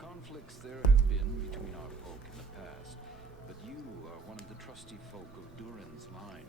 Conflicts there have been between our folk in the past, but you are one of the trusty folk of Durin's line.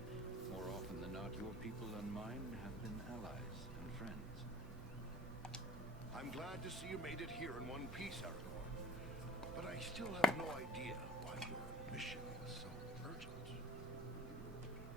More often than not, your people and mine have been allies and friends. I'm glad to see you made it here in one piece, Aragorn. But I still have no idea why your mission is so urgent.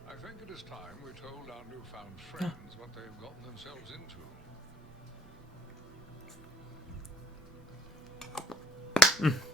I think it is time we told our newfound friends what they've gotten themselves into.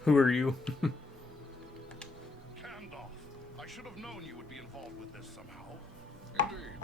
Who are you? Gandalf, I should have known you would be involved with this somehow. Indeed,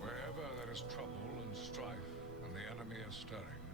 wherever there is trouble and strife and the enemy is stirring,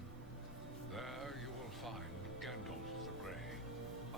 there you will find Gandalf the Grey.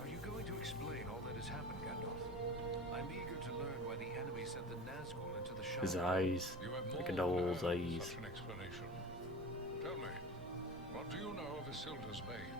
Are you going to explain all that has happened, Gandalf? I'm eager to learn why the enemy sent the Nazgul into the Shire. His eyes. You have Like a more than doll's heard eyes. such an explanation. Tell me, what do you know of Isildur's Bane?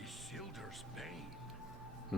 Isildur's Bane.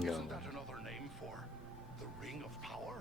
No. Isn't that another name for the Ring of Power?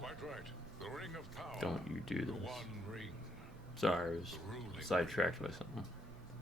Quite right. The Ring of Power. Don't you do The this. One Ring. Sorry, I was The ruling sidetracked by something.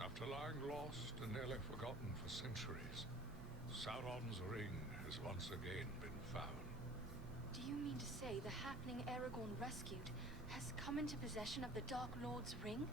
After lying lost and nearly forgotten for centuries, Sauron's ring has once again been found. Do you mean to say the happening Aragorn rescued has come into possession of the Dark Lord's ring?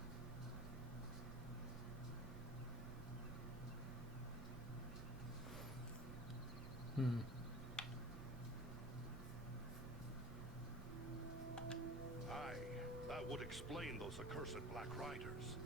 Aye, that would explain those accursed Black Riders.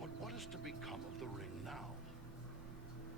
But what is to become of the ring now?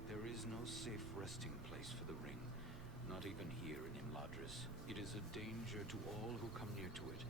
There is no safe resting place for the ring, not even here in Imladris. It is a danger to all who come near to it.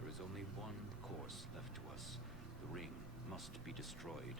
There is only one course left to us. The ring must be destroyed.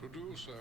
To do so,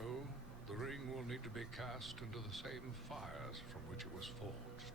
the ring will need to be cast into the same fires from which it was forged.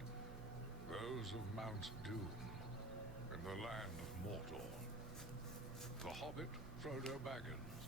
Those of Mount Doom, in the land of Mordor. The hobbit, Frodo Baggins,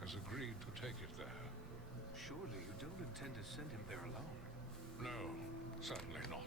has agreed to take it there. Surely you don't intend to send him there alone. No, certainly not.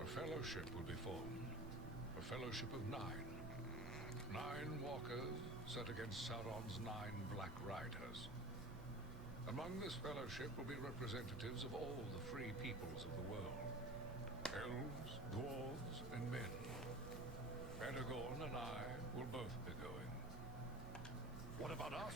A fellowship will be formed. A fellowship of 9. 9 walkers set against Sauron's 9 Black Riders. Among this fellowship will be representatives of all the free peoples of the world. Elves, dwarves, and men. Aragorn and I will both be going. What about us?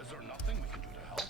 Is there nothing we can do to help?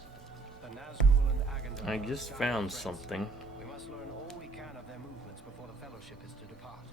The Nazgul and Agandar I just are found friends. something. We must learn all we can of their movements before the Fellowship is to depart.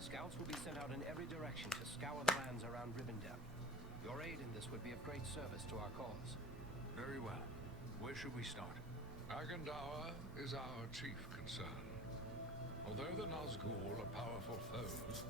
Scouts will be sent out in every direction to scour the lands around Rivendell. Your aid in this would be of great service to our cause. Very well. Where should we start? Agandar is our chief concern. Although the Nazgul are powerful foes,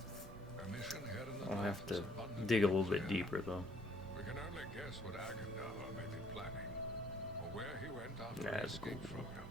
a mission here in the I'll north have to is abundantly dig a little bit clear. deeper though. We can only guess what Agandar may be planning, or where he went after he escaped Nazgul. Frodo.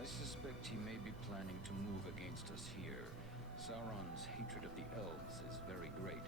I suspect he may be planning to move against us here. Sauron's hatred of the elves is very great,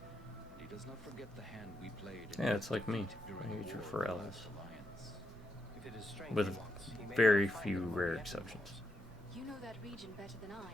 and he does not forget the hand we played in Yeah, it's like me. during I the hatred War for of the elves. Last Alliance. If it is strength With he wants, he may very not find few it among rare the exceptions. Ettenmoors. You know that region better than I.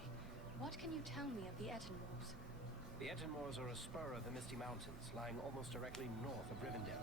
What can you tell me of the Ettenmoors? The Ettenmoors are a spur of the Misty Mountains, lying almost directly north of Rivendell.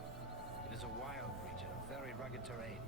It is a wild region of very rugged terrain,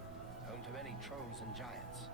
home to many trolls and giants.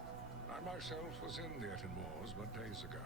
I myself was in the Ettenmoors but days ago.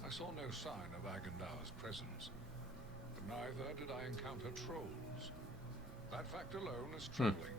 I saw no sign of Agandar's presence, but neither did I encounter trolls. That fact alone is troubling.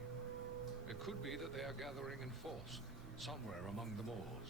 It could be that they are gathering in force, somewhere among the moors.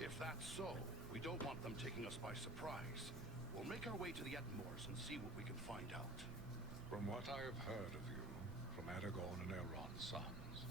If that's so, we don't want them taking us by surprise. We'll make our way to the Ettenmoors and see what we can find out. From what I have heard of you, from Aragorn and Elrond's sons,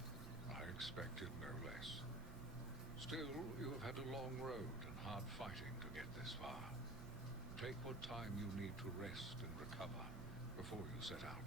I expected no less. Still, you have had a long road and hard fighting to get this far. Take what time you need to rest and recover before you set out.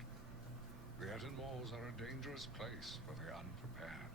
The Ettenmoors are a dangerous place for the unprepared.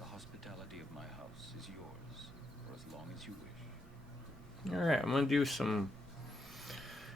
The hospitality of my house is yours, for as long as you wish. Alright, I'm gonna do some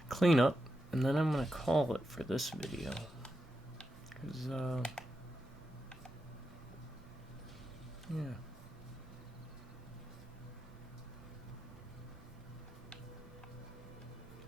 cleanup, and then I'm gonna call it for this video. Cause, yeah.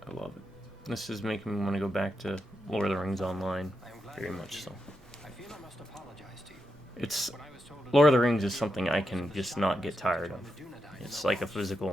I love it. This is making me want to go back to Lord of the Rings Online, I am glad very you are much here. so. I feel I must apologize to you. It's When I was told Lord of the Rings is something I can just not get tired of. It's like a physical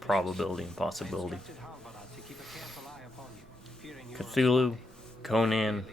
probability and possibility. Cthulhu, Conan,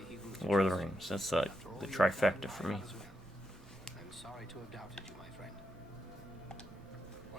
Lord of the Rings. That's like the trifecta for me. I'm sorry to have doubted you, my friend.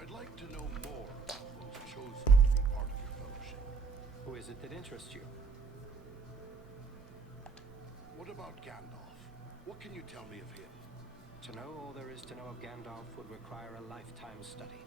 I'd like to know more about those chosen to be part of your fellowship. Who is it that interests you? What about Gandalf? What can you tell me of him? To know all there is to know of Gandalf would require a lifetime study.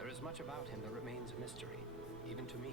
There is much about him that remains a mystery, even to me.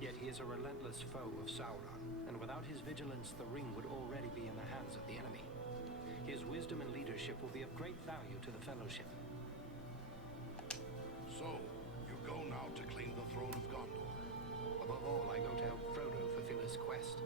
Yet he is a relentless foe of Sauron, and without his vigilance, the ring would already be in the hands of the enemy. His wisdom and leadership will be of great value to the Fellowship. So, you go now to claim the throne of Gondor. Above all, I go to help Frodo fulfill his quest.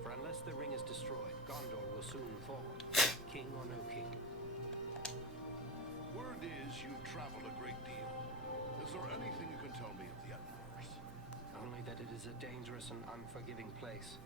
For unless the ring is destroyed, Gondor will soon fall, king or no king. Word is you've traveled a great deal. Is there anything you can tell me of the Ettenmoors? Only that it is a dangerous and unforgiving place.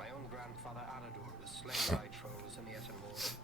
My own grandfather Alador was slain by trolls in the Ettenmoors.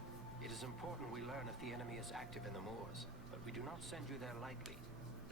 It is important we learn if the enemy is active in the moors, but we do not send you there lightly.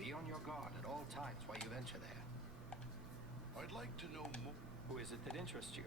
Be on your guard at all times while you venture there. I'd like to know more. Who is it that interests you?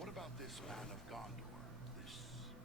What about this man of Gondor? This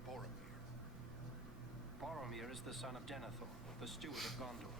Boromir? Boromir is the son of Denethor, the steward of Gondor.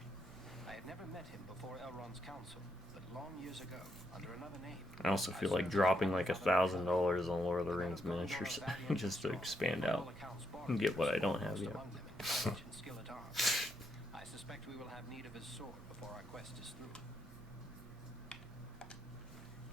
I had never met him before Elrond's council, but long years ago, under another name. I also feel like dropping like $1,000 on Lord of the Rings miniatures just to expand out and get what I don't have yet. I suspect we will have need of his sword before our quest is through.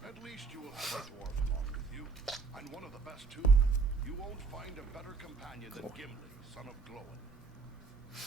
At least you will have a dwarf along with you, and one of the best too. You won't find a better companion than Gimli, son of Glóin.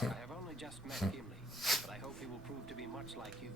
I have only just met Gimli, but I hope he will prove to be much like you,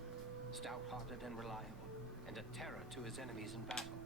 stout-hearted and reliable, and a terror to his enemies in battle.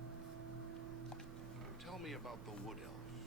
Tell me about the Wood Elves.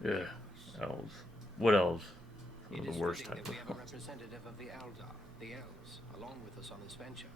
Yeah, elves. What elves? It The is worst fitting type that we of have a elves. representative of the Eldar, the elves, along with us on this venture.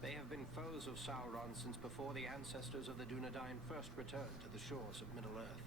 They have been foes of Sauron since before the ancestors of the Dunedain first returned to the shores of Middle-earth.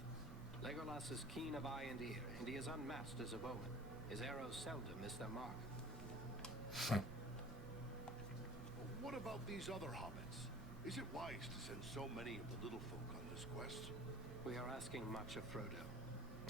Legolas is keen of eye and ear, and he is unmatched as a bowman. His arrows seldom miss their mark. What about these other hobbits? Is it wise to send so many of the little folk on this quest? We are asking much of Frodo.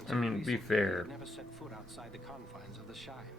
I mean, to be Recently, fair, he had never set foot outside the confines of the Shire.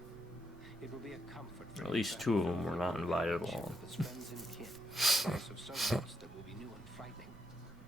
It will be a comfort for at him least to 2 of them travel were not invited along. with his friends and kin, a place of so much that will be new and frightening.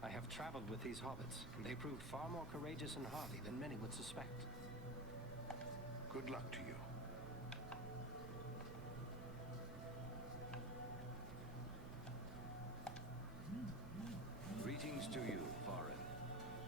I have traveled with these hobbits, and they proved far more courageous and hardy than many would suspect. Good luck to you. Greetings to you, Farin.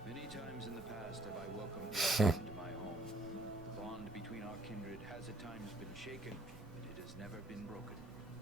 Many times in the past have I welcomed you into my home. The bond between our kindred has at times been shaken, but it has never been broken.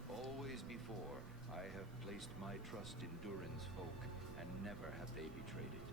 Always before, I have placed my trust in Durin's folk, and never have they betrayed it.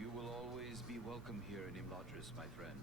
You will always be welcome here in Imladris, my friend.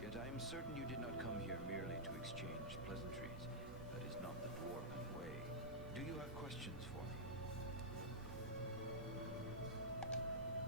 Yet I am certain you did not come here merely to exchange pleasantries. That is not the dwarven way. Do you have questions for me?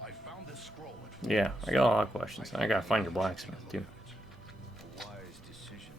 I found this scroll at Yeah, I got a lot of questions. I gotta find your blacksmith too. A wise decision.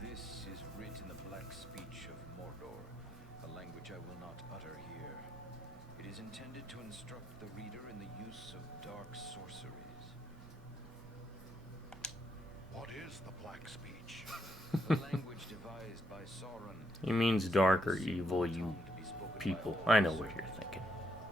This is writ in the black speech of Mordor, a language I will not utter here. It is intended to instruct the reader in the use of dark sorceries. What is the Black Speech? The language devised by Sauron. He means dark or evil, you people. I know what you're thinking.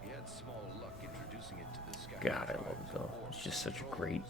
He had small luck introducing it to the Sky God, I love tribes it though. of It's just such a orcs.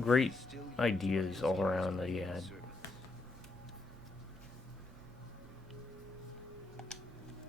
great ideas all around that he had.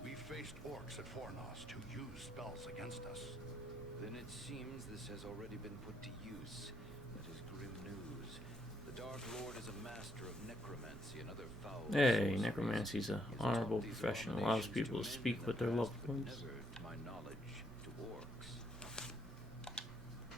We faced orcs at Fornos who used spells against us. Then it seems this has already been put to use. That is grim news. The Dark Lord is a master of necromancy and other foul Hey, sorceries. necromancy's an He has honorable taught these profession. Allows abominations people to men speak in the with their past, loved but ones. never, to my knowledge, to orcs.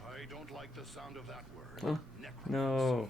I don't like the sound of that word. Huh? Necromancy. No.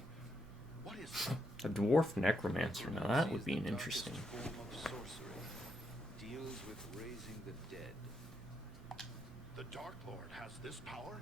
What is it? A dwarf necromancer. Now that would be an Necromancy is interesting. the darkest form of sorcery. Deals with raising the dead. The Dark Lord has this power?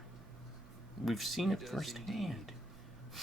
We've seen it Does firsthand. indeed.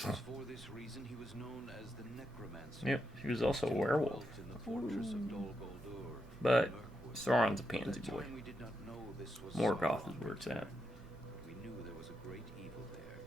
It was for this reason he was known as the Necromancer. Yep, he was also a werewolf. In the fortress of Dol Guldur, But Mirkwood. Sauron's a At pansy that boy. time we did not know this was Morgoth is Sauron where it's at. returned, but we knew there was a great evil there.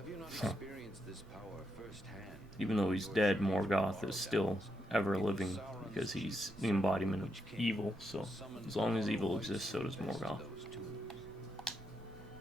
Have you not experienced this power firsthand? Even though he's Your dead, journey to Morgoth Barrows is still ever It was living Sauron's because chief he's the servant embodiment of which came evil. So summoned as long as the evil Barrow exists, so does Whites to Morgoth. those tombs.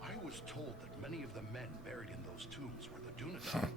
I was told that many of the men buried in those tombs were the Dunedain.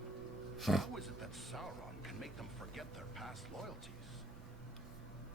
How is it that Sauron can make them forget their past loyalties?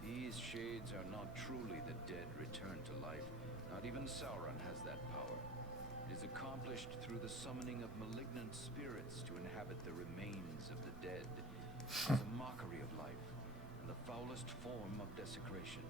These shades are not truly the dead returned to life. Not even Sauron has that power. It is accomplished through the summoning of malignant spirits to inhabit the remains of the dead. It is a mockery of life, and the foulest form of desecration.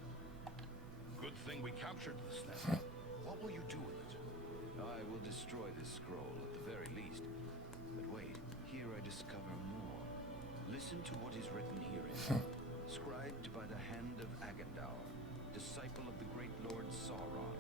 Good thing we captured the snare. What will you do with it? I will destroy this scroll at the very least. But wait, here I discover more. Listen to what is written herein. Scribed by the hand of Agandaur, disciple of the great Lord Sauron,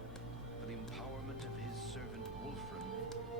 for the empowerment of his servant Wulfram,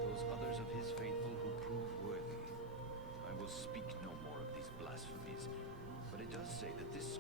those others of his faithful who prove worthy. I will speak no more of these blasphemies, but it does say that this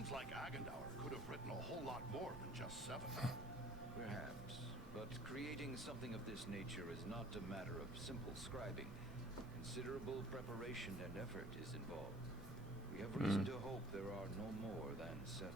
Seems like Agendour could have written a whole lot more than just 7. Perhaps, but creating something of this nature is not a matter of simple scribing. Considerable preparation and effort is involved. We have reason to hope there are no more than 7.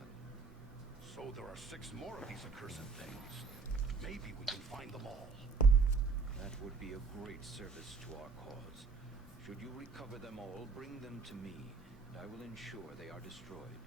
So there are 6 more of these accursed things. Maybe we can find them all. That would be a great service to our cause. Should you recover them all, bring them to me, and I will ensure they are destroyed.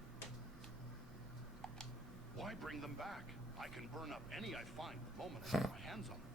Why bring them back? I can burn up any I find the moment I get my hands on them.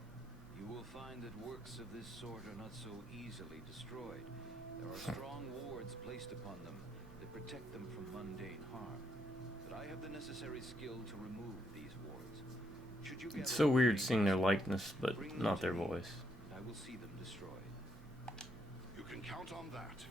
You will find that works of this sort are not so easily destroyed. There are strong wards placed upon them that protect them from mundane harm. But I have the necessary skill to remove these wards. Should you get It's so weird seeing their likeness, but not their voice. I will see them destroyed. You can count on that.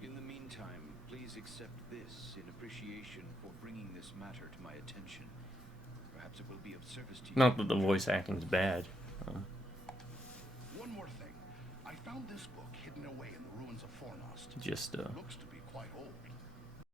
In the meantime, please accept this in appreciation for bringing this matter to my attention. Perhaps it will be of service to you. Not that the voice acting's bad. One more thing. I found this book hidden away in the ruins of Fornost. Just Looks to be quite old.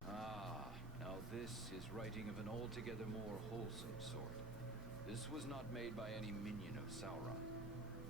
Ah, now this is writing of an altogether more wholesome sort. This was not made by any minion of Sauron,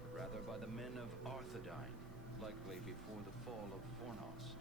but rather by the men of Arthedain, likely before the fall of Fornost.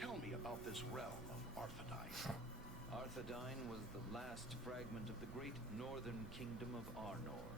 Tell me about this realm of Arthedain. Arthedain was the last fragment of the great northern kingdom of Arnor.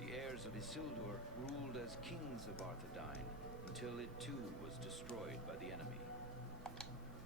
The heirs of Isildur ruled as kings of Arthedain until it too was destroyed by the enemy.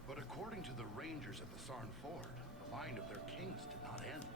But according to the rangers at the Sarn Ford, the line of their kings did not end.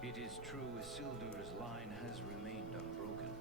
It is true Isildur's line has remained unbroken,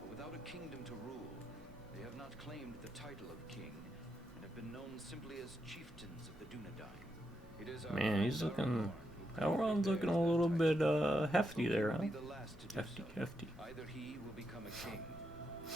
but without a kingdom to rule, they have not claimed the title of king and have been known simply as chieftains of the Dunedain. It is our man, he's looking. Elrond's looking a little bit hefty there, huh? Hefty. Either he will become a king,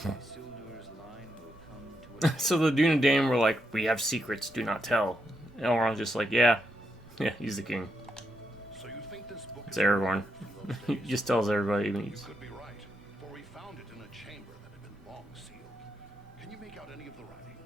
Isildur's line will come to So the Dunedain were like, we have secrets, do not tell. And Elrond's just like, yeah, he's the king. So you think this book It's Aragorn. He just tells everybody he You meets. could be right, for we found it in a chamber that had been long sealed. Can you make out any of the writing?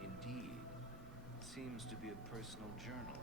Indeed. It seems to be a personal journal.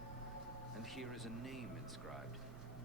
And here is a name inscribed.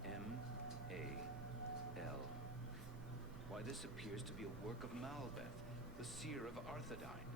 M-A-L. Why, this appears to be a work of Malbeth, the seer of Arthedain.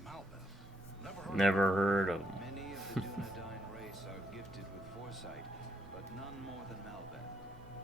Malbeth. Never heard Never heard of him. Many of the Dunedain race are gifted with foresight, but none more than Malbeth.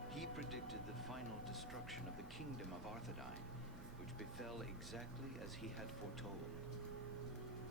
He predicted the final destruction of the kingdom of Arthedain, which befell exactly as he had foretold.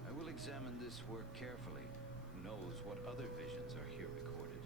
I will examine this work carefully. Who knows what other visions are here recorded?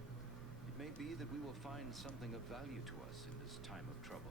It may be that we will find something of value to us in this time of trouble.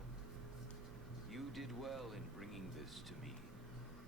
You did well in bringing this to me.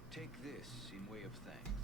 Take this in way of thanks.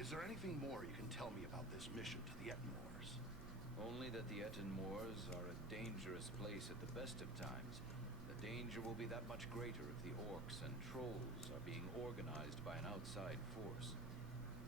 Is there anything more you can tell me about this mission to the Ettenmoors? Only that the Ettenmoors are a dangerous place at the best of times. The danger will be that much greater if the orcs and trolls are being organized by an outside force.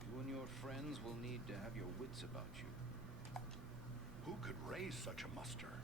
You and your friends will need to have your wits about you. Who could raise such a muster?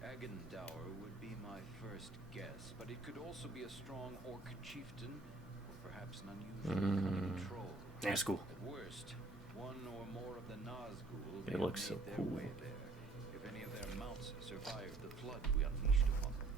Agendour would be my first guess, but it could also be a strong orc chieftain, or perhaps an unusually cunning troll. That's cool. At worst, one or more of the Nazgul It may looks have so made cool. their way there, if any of their mounts survived the flood we unleashed upon them.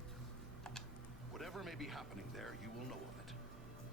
Whatever may be happening there, you will know of it.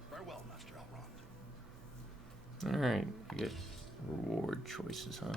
Farewell, Master Elrond. Alright, we get reward choices, huh?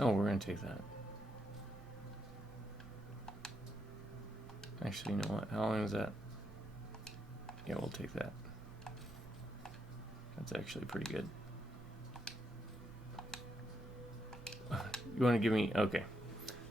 Oh, we're gonna take that. Actually, you know what? How long is that? Yeah, we'll take that. That's actually pretty good. You want to give me... Okay.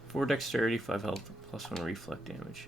4 dexterity, 5 health, plus 1 reflect damage.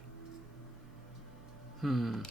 Okay,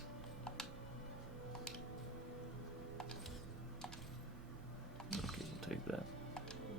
we'll take that.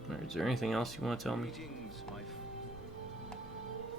Alright, is there anything else you want to tell me? Greetings, my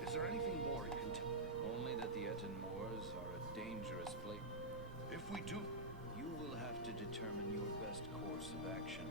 Is there anything more you can tell? Only that the Ettenmoors are a dangerous place. If we do, You will have to determine your best course of action.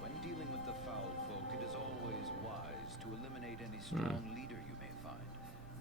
When dealing with the foul folk, it is always wise to eliminate any strong leader you may find.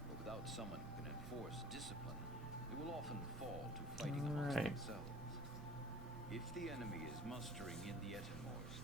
But without someone who can enforce discipline, they will often fall to fighting amongst themselves. If the enemy is mustering in the Ettenmoors,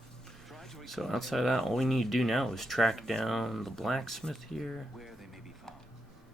try to So outside of that, all we need to do now is track down the blacksmith here. where they may be found.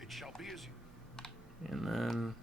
It shall be as you. And then,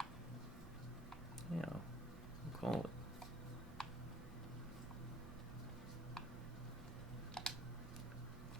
yeah, we'll call it.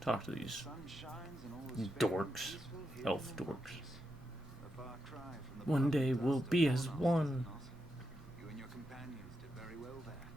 Talk to these dorks, elf dorks. One day we'll be as one. You and your companions did very well there.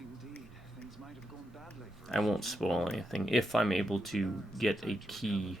Indeed, things might have gone badly for I won't spoil anything if I'm able to get a key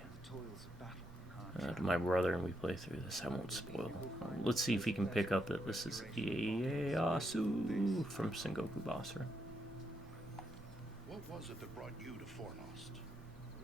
to my brother and we play through this. I won't spoil. Let's see if he can pick up that this is Ieyasu from Sengoku Basara. What was it that brought you to Fornost?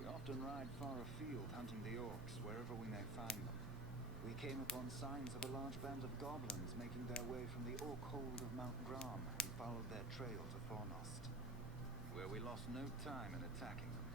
We often ride far afield hunting the orcs wherever we may find them. We came upon signs of a large band of goblins making their way from the orc hold of Mount Gram and followed their trail to Fornost, where we lost no time in attacking them.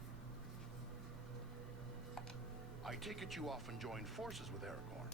I take it you often join forces with Aragorn.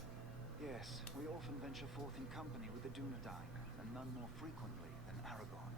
Yes, we often venture forth in company with the Dunedain, and none more frequently than Aragorn.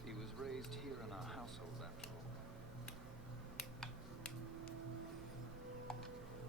He was raised here in our household, after all.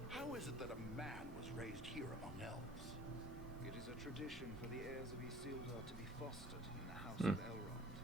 How is it that a man was raised here among elves? It is a tradition for the heirs of Isildur to be fostered in the house of Elrond.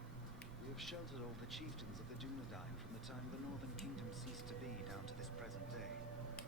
We have sheltered all the chieftains of the Dunedain from the time the Northern Kingdom ceased to be down to this present day.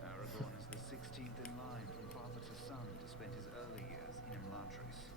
Aragorn is the 16th in line from father to son to spend his early years in Imladris.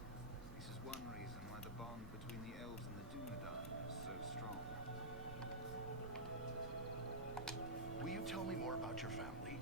This is one reason why the bond between the elves and the Dunedain is so strong. Will you tell me more about your family?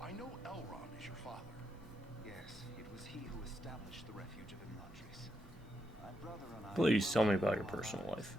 I know Elrond is your father. Yes, it was he who established the refuge of Imladris. My brother and I... Please tell me about your personal life.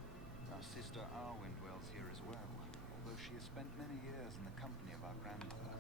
Our sister Arwen dwells here as well, although she has spent many years in the company of our grandmother.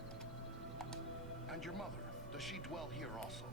And your mother, does she dwell here also?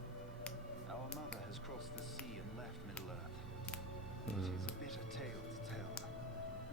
Our mother has crossed the sea and left Middle-earth. It is a bitter tale to tell.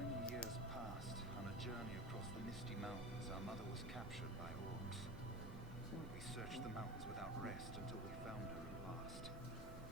Many years passed. On a journey across the misty mountains, our mother was captured by orcs. We searched the mountains without rest until we found her at last.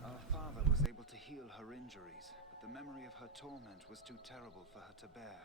Our father was able to heal her injuries, but the memory of her torment was too terrible for her to bear.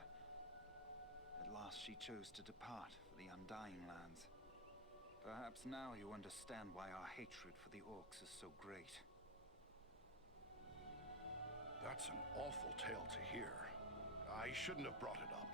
At last she chose to depart for the Undying Lands. Perhaps now you understand why our hatred for the orcs is so great. That's an awful tale to hear. I shouldn't have brought it up.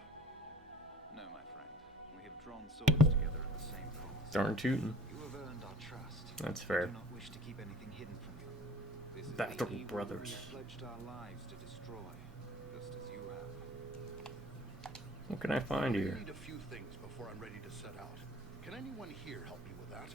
No, my friend. We have drawn swords together in the same cause. Darn tootin'. You have earned our trust. That's fair. We do not wish to keep anything hidden from you. This is Battle the evil brothers. we have pledged our lives to destroy, just as you have. What can I find I here? need a few things before I'm ready to set out. Can anyone here help me with that?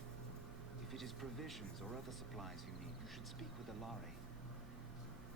If it is provisions or other supplies you need, you should speak with Alari.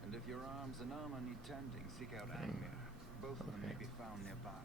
And if your arms and armor need tending, seek out Angmir. Both of them may be found nearby.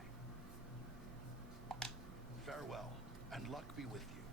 Farewell, and luck be with you.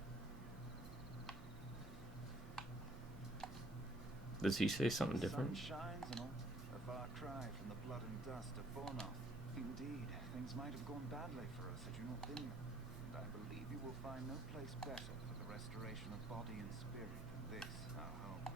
Does he say something different? The sun shines and all. A far cry from the blood and dust of Fornoth. Indeed, things might have gone badly for us had you not been there. And I believe you will find no place better for the restoration of body and spirit than this, our home.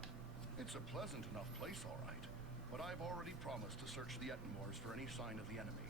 It's a pleasant enough place, all right. But I've already promised to search the Ettenmoors for any sign of the enemy.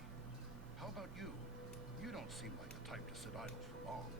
How about you? You don't seem like the type to sit idle for long.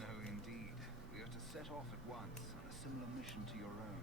No, indeed. We are to set off at once on a similar mission to your own.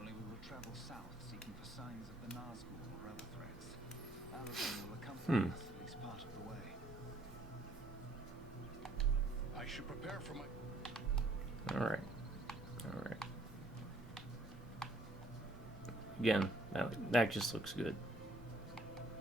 Only we will travel south, seeking for signs of the Nazgul or other threats. Aragorn will accompany us at least part of the way. I should prepare for my... Alright. Alright. Again, that just looks good.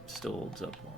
Still holds up well.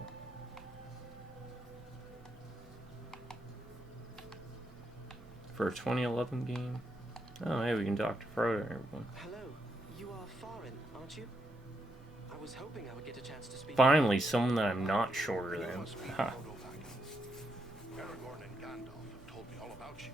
For a 2011 game. Oh, hey, we can talk to Frodo and everyone. Hello, you are foreign, aren't you? I was hoping I would get a chance to speak. Finally, someone that I'm not shorter than. Ha. Aragorn and Gandalf have told me all about you.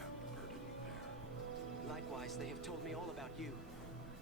And burden you there. Likewise, they have told me all about you.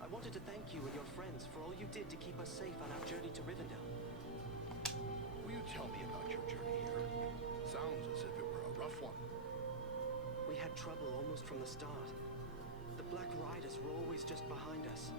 I wanted to thank you and your friends for all you did to keep us safe on our journey to Rivendell. Will you Tell me about your journey here. Sounds as if it were a rough one. We had trouble almost from the start. The Black Riders were always just behind us,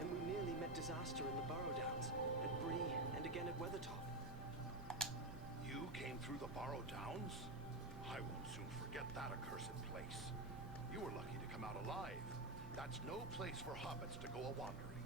and we nearly met disaster in the Barrow Downs, at Bree, and again at Weathertop. You came through the Barrow Downs? I won't soon forget that accursed place. You were lucky to come out alive. That's no place for hobbits to go a-wandering.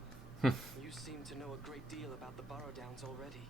You seem to know a great deal about the Barrow Downs already.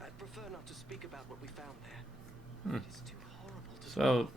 I'd prefer not to speak about what we found there. It is too horrible to So,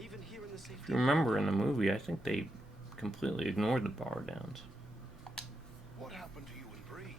even here in the safety if you remember in the movie, I think they completely ignored the Barrow Downs. What happened to you in Bree?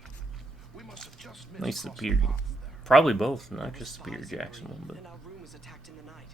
We must have just At least the missed Peter, paths there. probably both, not just the Peter Jackson one, but and our room was attacked in the night.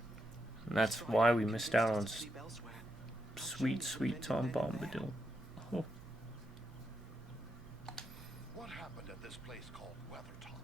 and that's So I why we convinced missed out us on to sleep elsewhere. Our sweet, journey sweet prevented Tom men there. Bombadil. Oh, What happened at this place called Weathertop?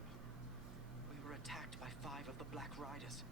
We were attacked by 5 of the Black Riders.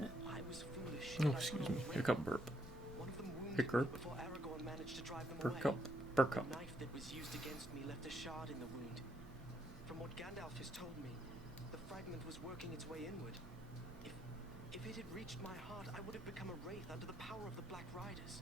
I was foolish. oh and I excuse put me. on Hiccup burp. One of them wounded Hiccup. me before Aragorn managed to drive them Burp away. up. Burp up. The knife that was used against me left a shard in the wound. From what Gandalf has told me, the fragment was working its way inward. If it had reached my heart, I would have become a wraith under the power of the Black Riders.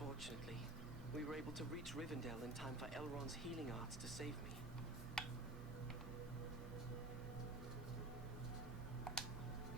Fortunately, we were able to reach Rivendell in time for Elrond's healing arts to save me.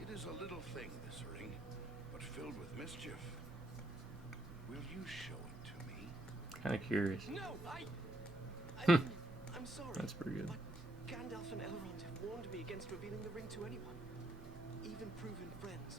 It is a little thing, this ring, but filled with mischief. Will you show it to me? Kind of curious. No, Hmm. I'm sorry. That's pretty good. But Gandalf and Elrond have warned me against revealing the ring to anyone, even proven friends.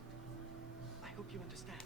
I hope you understand.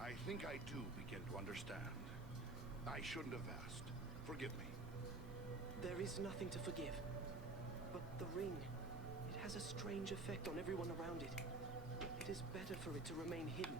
I think I do begin to understand. I shouldn't have asked. Forgive me. There is nothing to forgive. But the ring, it has a strange effect on everyone around it. It is better for it to remain hidden.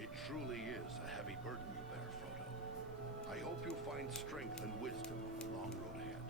It truly is a heavy burden you bear, Frodo. I hope you'll find strength and wisdom on the long road ahead.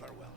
Farewell.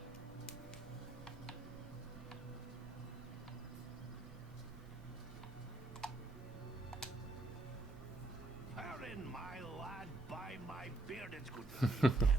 Wherein, my lad, by my beard, it's good to see you again.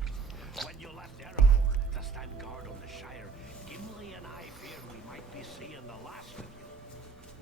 When you left Erebor to stand guard on the Shire, Gimli and I feared we might be seeing the last of you.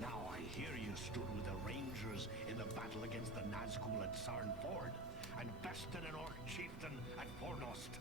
Now I hear you stood with the Rangers in the battle against the Nazgul at Sarn Ford, and bested an orc chieftain at Fornost.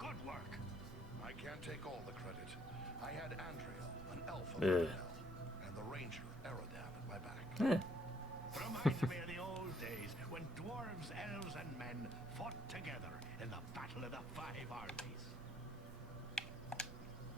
Good work. I can't take all the credit. I had Andriel, an elf of Ugh. Rivendell, and the ranger Eredab at my back. Reminds me of the old days when dwarves, elves, and men fought together in the Battle of the Five Armies.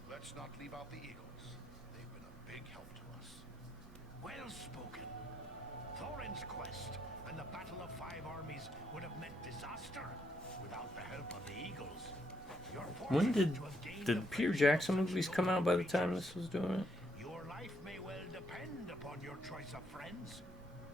Let's not leave out the Eagles. They've been a big help to us. Well spoken. Thorin's quest and the Battle of Five Armies would have meant disaster without the help of the Eagles. You're When fortunate did to have gained the a Peter friendship Jackson with such movies come out by the time this was doing it? Your life may well depend upon your choice of friends,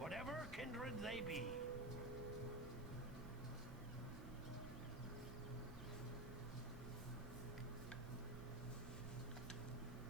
whatever kindred they be.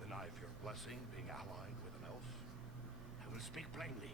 Then I've your blessing being allied with an elf. I will speak plainly.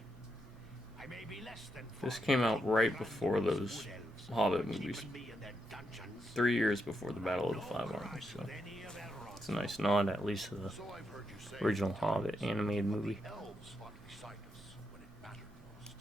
I may be less than This fond came of out King right Thranduil's before those wood elves, Hobbit keeping movies. me in their dungeons. 3 years before the Battle of the No Five grudge Armies, so with any of Elrond's it's a nice nod at least to the So I've heard you say original at Hobbit times, animated but movie. The elves fought beside us when it mattered most.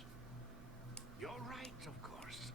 You're right, of course.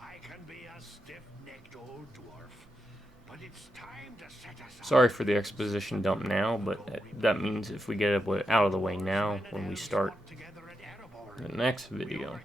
I can be a stiff-necked old dwarf, but it's time to set aside. Sorry for the exposition dump now, but that means if we get it out of the way now, when we start the next video,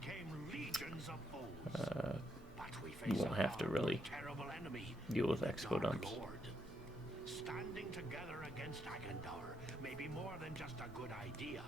you won't have to really deal with expo dumps. Standing together against Agandar may be more than just a good idea.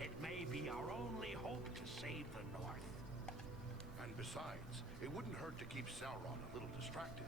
It may be our only hope to save the North. And besides, it wouldn't hurt to keep Sauron a little distracted.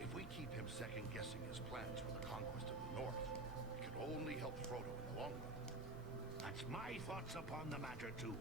If we keep him second-guessing his plans for the conquest of the North, it could only help Frodo in the long run. That's my thoughts upon the matter, too.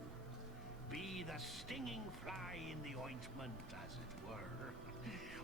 Be the stinging fly in the ointment, as it were.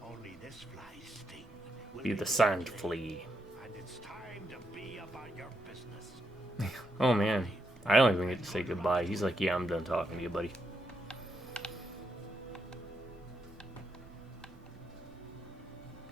Only this fly's sting will Be the sand flea. and it's time to be about your business. Oh man, I don't even get to say goodbye. He's like, yeah, I'm done talking to you, buddy.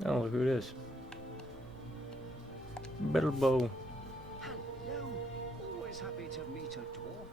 Oh, look who it is. Bilbo. Hello. Always happy to meet a dwarf.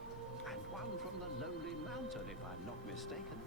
And one from the Lonely Mountain, if I'm not mistaken.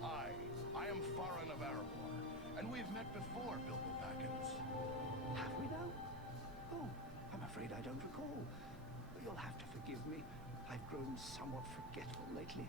Hi, I am Farin of Erebor, and we've met before, Bilbo Baggins. Have we now? Oh, I'm afraid I don't recall. You'll have to forgive me. I've grown somewhat forgetful lately.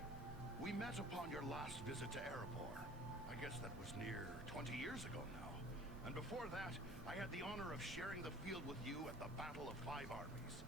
We met upon your last visit to Erebor. I guess that was near 20 years ago now. And before that, I had the honor of sharing the field with you at the Battle of Five Armies.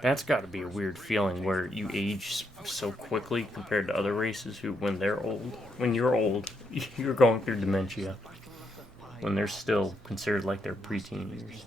That's got to be a weird feeling where you age so quickly compared to other races who, when you're old, you're going through dementia. When they're still considered like their preteen years.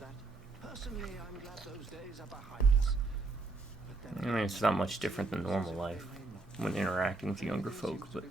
Personally, I'm glad those days are behind us. I mean, it's not much different than normal life when interacting with younger folk, but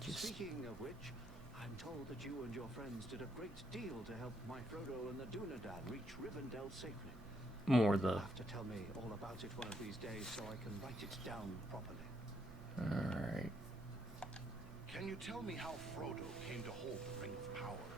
just Speaking of which, I'm told that you and your friends did a great deal to help my Frodo and the Dunedain reach Rivendell safely. more the... You'll have to tell me all about it one of these days so I can write it down properly. Alright. Can you tell me how Frodo came to hold the Ring of Power?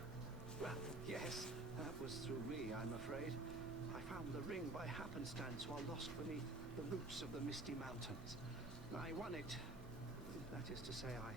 Well, yes, that was through me, I'm afraid. I found the ring by happenstance while lost beneath the roots of the Misty Mountains. I won it. That is to say, I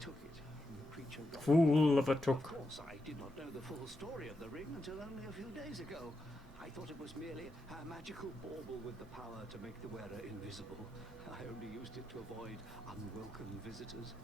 took it from the creature god. Fool of a took. Of course, I did not know the full story of the ring until only a few days ago. I thought it was merely a magical bauble with the power to make the wearer invisible. I only used it to avoid unwelcome visitors.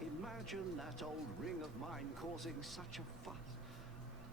Imagine that old ring of mine causing such a fuss.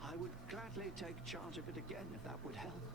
I would gladly take charge of it again if that would help.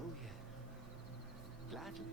Oh, yes. Gladly.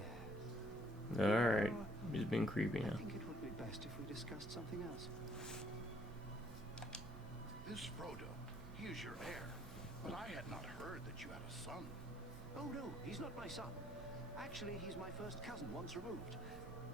Yes. Alright. He's been creepy now. I think it would be best if we discussed something else. This Frodo, he is your heir, but I had not heard that you had a son. Oh no, he's not my son. Actually, he's my first cousin once removed.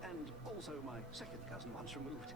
And also my second cousin once removed.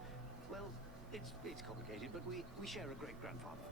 Well, it's complicated, but we share a great-grandfather.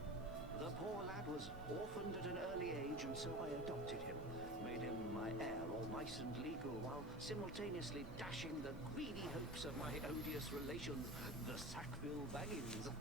The poor lad was orphaned at an early age, and so I adopted him. Made him my heir, all nice and legal, while simultaneously dashing the greedy hopes of my odious relations, the Sackville Baggins.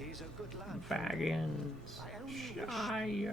He's a good lad. Baggins. I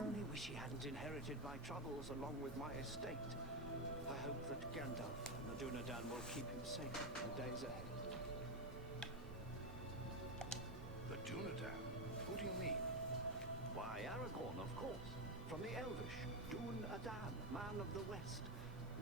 only wish he hadn't inherited my troubles along with my estate. I hope that Gandalf and the Dunedain will keep him safe in the days ahead. The Dunedain? Who do you mean? Why, Aragorn, of course. From the Elvish, Dunedain, man of the West.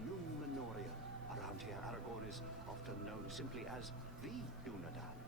Númenórean. Around here, Aragorn is often known simply as the Dunedain.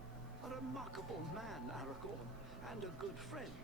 A remarkable man, Aragorn, and a good friend.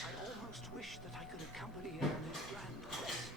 I almost wish that I could accompany him on his grand quest.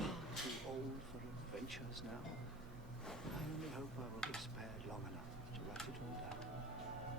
Far too old for adventures now. I only hope I will be spared long enough to write it all down.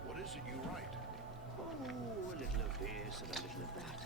What is it you write? Oh, a little of this and a little of that.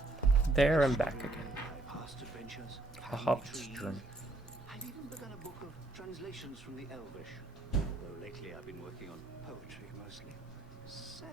There and back again. My past adventures. A hobbit's journey. I've even begun a book of translations from the Elvish. Though lately I've been working on poetry mostly. Say,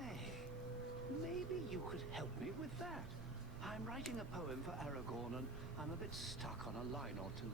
maybe you could help me with that. I'm writing a poem for Aragorn and I'm a bit stuck on a line or two.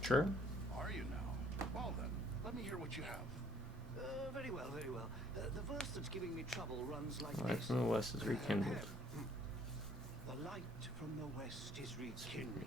Sure. Are you now? Well then, let me hear what you have. Very well, very well. The verse that's giving me trouble runs like Light this. from the west is rekindled. The light from the west is rekindled.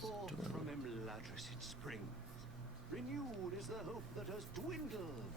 Forth from Imladris it springs. Renewed is the hope that has dwindled.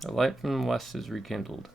The light from the west is rekindled.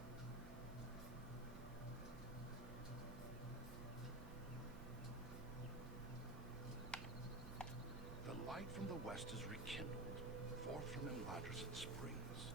The light from the west is rekindled. Forth from Imladris it springs.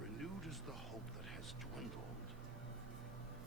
Renewed is the hope that has dwindled.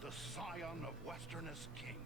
The scion of Westernest kings.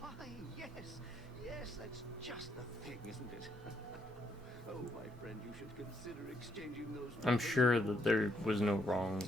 Why, yes. Yes, that's just the thing, isn't it? Oh, my friend, you should consider exchanging those... I'm sure that there was no wrong.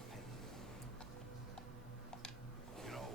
You know,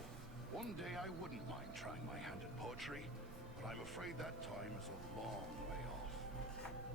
one day I wouldn't mind trying my hand at poetry, but I'm afraid that time is a long way off.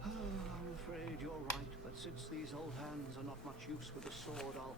Oh, I'm afraid you're right, but since these old hands are not much use with a sword, I'll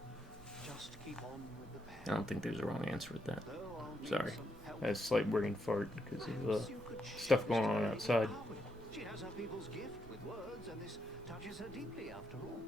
Just keep on with the I pair. don't think there's a wrong answer with that. Though I'll need Sorry. some help. I had a slight brain fart because of Perhaps you could stuff show going us on to Lady outside. Arwen. She has her people's gift with words, and this touches her deeply after all.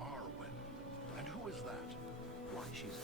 Arwen. And who is that? Why, she's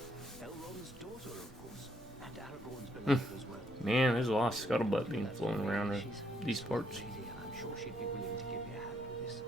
Elrond's daughter, of course. And Aragorn's beloved as well. Man, there's a lot of scuttlebutt being flown around in She's a these smart parts. lady, and I'm sure she'd be willing to give me a hand with this.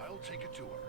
I'll take it to her.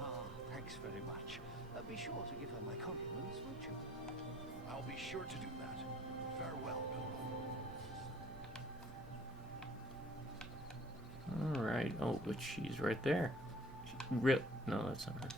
Ah, thanks very much. Be sure to give her my compliments, won't you? I'll be sure to do that. Farewell, Bilbo. Alright. Oh, but she's right there. No, that's not her.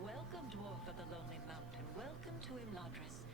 Welcome, dwarf of the Lonely Mountain. Welcome to Imladris.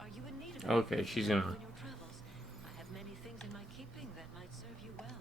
Are you in need of Okay, anything she's to gonna- help you in your travels? I have many things in my keeping that might serve you well.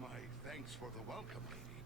My thanks for the welcome, lady.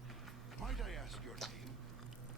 Might I ask your name?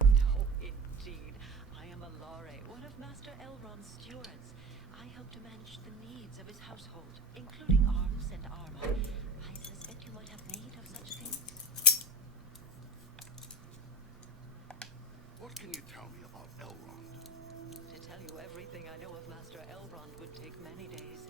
No, indeed. I am Alare, one of Master Elrond's stewards. I help to manage the needs of his household, including arms and armor. I suspect you might have need of such things. What can you tell me about Elrond? To tell you everything I know of Master Elrond would take many days.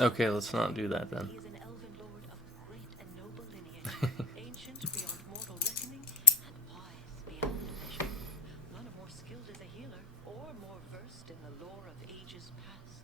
Okay, let's not do that then. He is an elven lord of great and noble lineage, ancient beyond mortal reckoning, and wise beyond measure. None are more skilled as a healer, or more versed in the lore of ages past.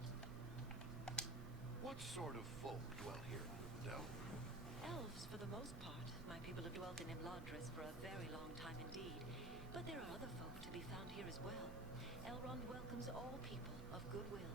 What sort of folk dwell here in Rivendell? Elves, for the most part. My people have dwelt in Imladris for a very long time indeed. But there are other folk to be found here as well. Elrond welcomes all people of goodwill.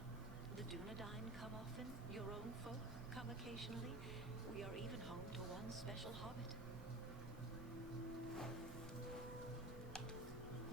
The Dunedain come often, your own folk come occasionally. We are even home to one special hobbit.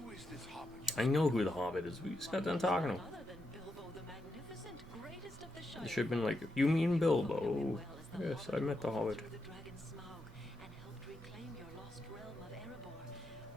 Who is this hobbit? I know who the Hobbit is. We just got done talking to him. None other than Bilbo the Magnificent, greatest of the Shire. It should have been like, you mean Bilbo? Yes, I met the Hobbit. Through the dragon Smaug and helped reclaim your lost realm of Erebor.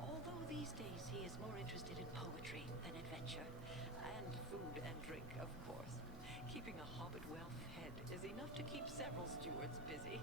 Although these days he is more interested in poetry than adventure. And food and drink, of course. Keeping a hobbit well fed is enough to keep several stewards busy.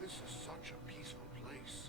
This is such a peaceful place.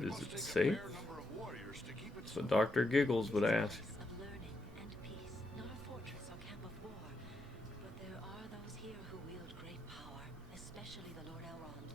Is Must it take a safe? fair number of warriors to keep it So so. Dr. Giggles would ask. Of learning and peace, not a fortress or camp of war. But there are those here who wield great power, especially the Lord Elrond.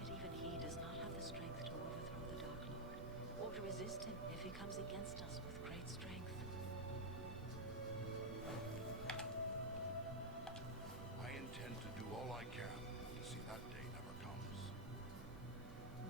Yet even he does not have the strength to overthrow the Dark Lord, or to resist him if he comes against us with great strength. I intend to do all I can to see that day never comes.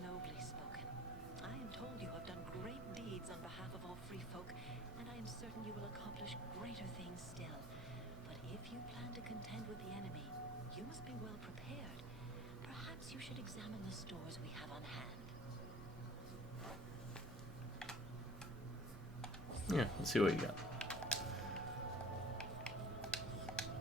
Nobly spoken. I am told you have done great deeds on behalf of all free folk, and I am certain you will accomplish greater things still. But if you plan to contend with the enemy, you must be well prepared. Perhaps you should examine the stores we have on hand. Yeah, let's see what you got.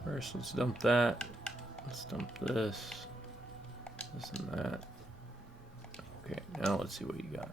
First, let's dump that. Let's dump this. This and that. Okay, now let's see what you got.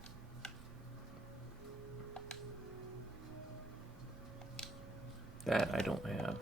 That I don't have.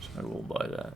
So I will buy that.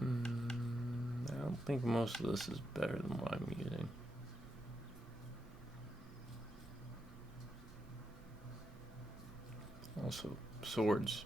I don't think most of this is better than what I'm using. Also, swords.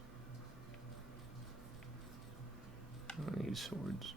I need swords.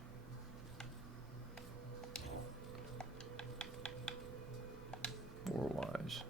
War-wise.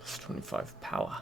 It's 25 power.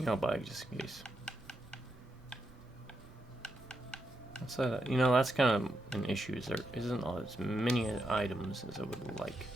Yeah, I'll buy it just in case. So, you know, that's kind of an issue. Is there isn't as many items as I would like.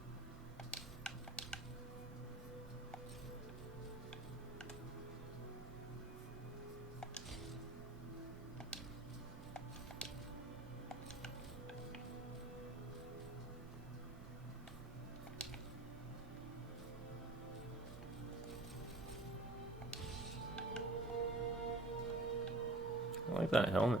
I like that helmet.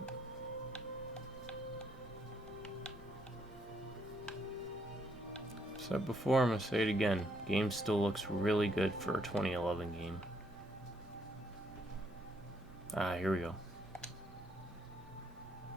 So before, I'm going to say it again. Game still looks really good for a 2011 game. Ah, here we go.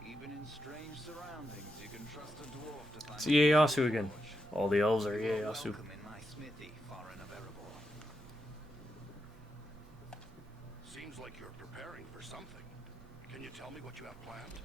Even in strange surroundings, you can trust a dwarf to find It's Ieyasu again. All the elves are Ieyasu. welcome in my smithy, foreign of Erebor. Seems like you're preparing for something. Can you tell me what you have planned?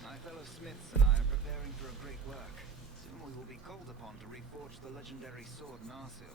My fellow smiths and I are preparing for a great work. Soon we will be called upon to reforge the legendary sword Narsil.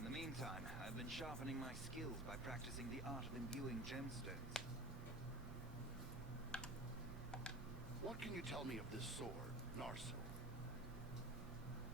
In the meantime, I've been sharpening my skills by practicing the art of imbuing gemstones. What can you tell me of this sword, Narsil?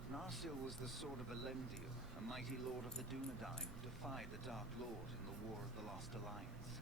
Narsil was the sword of Elendil, a mighty lord of the Dunedain who defied the Dark Lord in the War of the Lost Alliance.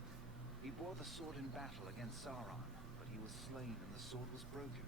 He bore the sword in battle against Sauron, but he was slain and the sword was broken.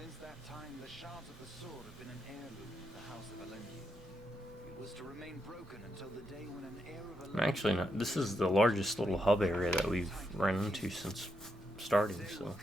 Since that time, the shards of the sword have been an heirloom of the House of Elendil. It was to remain broken until the day when an heir of Elendil... Actually, not. This is the largest little hub area that we've run into since starting, so...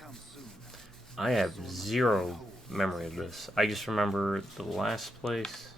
I have zero memory of this. I just remember the last place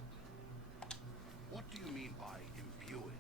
What do you mean by imbuing?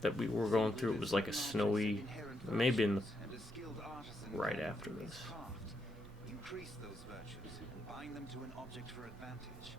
that we were going through. It was like a snowy... Maybe in the... right after this. Increase those virtues and bind them to an object for advantage.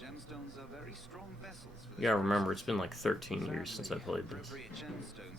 Gemstones are very strong vessels for this. Yeah, remember, it's been like 13 years since I played this.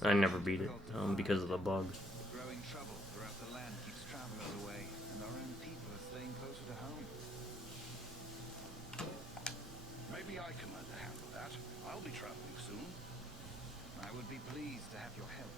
I never beat it because of the bug. Growing trouble throughout the land keeps travelers away, and our own people are staying closer to home. Maybe I can lend a hand with that. I'll be traveling soon. I would be pleased to have your help.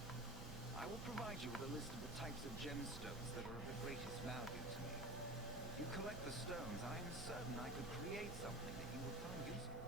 I will provide you with a list of the types of gemstones that are of the greatest value to me. If you collect the stones, I am certain I could create something that you would find useful.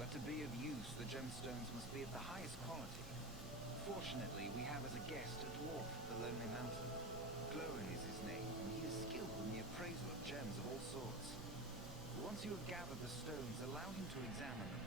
But to be of use, the gemstones must be of the highest quality. Fortunately, we have as a guest a dwarf of the Lonely Mountain. Glowin is his name, and he is skilled in the appraisal of gems of all sorts. Once you have gathered the stones, allow him to examine them.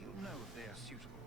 He'll know if they are suitable.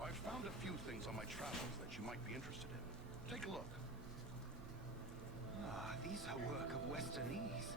I've found a few things on my travels that you might be interested in. Take a look. Ah, these are work of Westernese,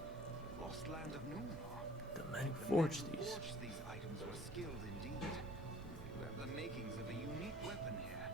lost land of Numenor. The men who forged these. These items were skilled indeed. You have the makings of a unique weapon here.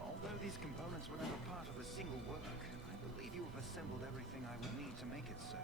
Although these components were never part of a single work, I believe you have assembled everything I would need to make it so.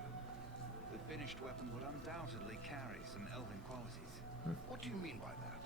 The finished weapon would undoubtedly carry some elven qualities. What do you mean by that?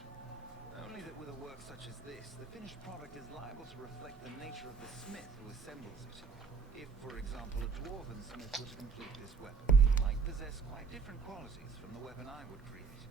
Only that with a work such as this, the finished product is liable to reflect the nature of the smith who assembles it. If, for example, a dwarven smith were to complete this weapon, it might possess quite different qualities from the weapon I would create.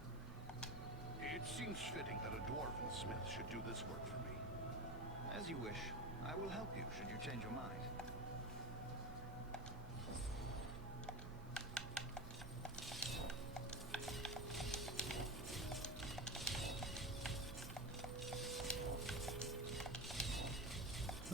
It seems fitting that a dwarven smith should do this work for me. As you wish. I will help you should you change your mind.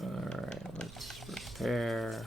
Alright, let's repair.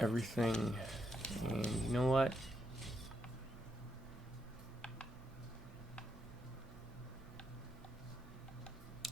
Everything. And you know what?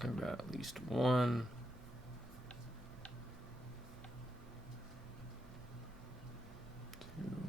I've got at least one. Two.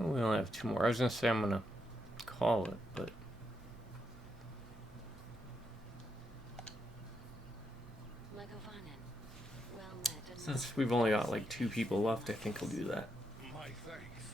Oh, we only have two more. I was gonna say I'm gonna call it, but since we've only got like 2 people left, I think I'll do that. My thanks.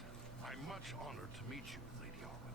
I'm much honored to meet you, Lady Arwen.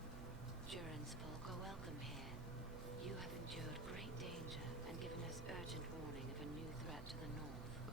Durin's folk are welcome here. You have endured great danger and given us urgent warning of a new threat to the north.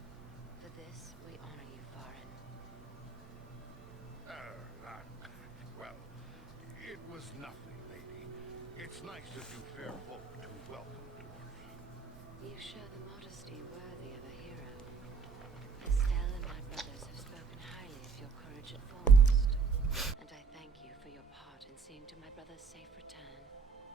brother's safe return.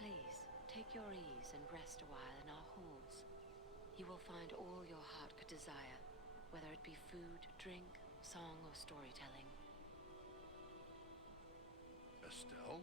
Please, take your ease and rest a while in our halls. You will find all your heart could desire, whether it be food, drink, song, or storytelling. Estelle?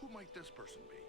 Who might this person be?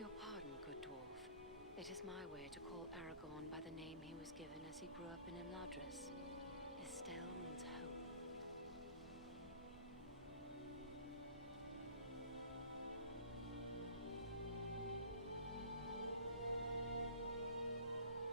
Your pardon, good dwarf. It is my way to call Aragorn by the name he was given as he grew up in Imladris. Estelle means hope.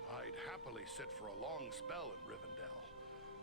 I'd happily sit for a long spell in Rivendell,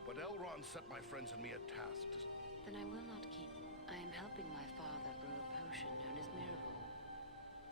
but Elrond set my friends and me a task to... Then I will not keep. I am helping my father brew a potion known as Miracle.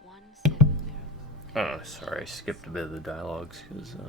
One sip of Miracle. Oh, sorry, I skipped a bit of the dialogues because, I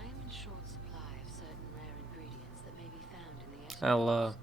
am in short supply of certain rare ingredients that may be found in the I'll,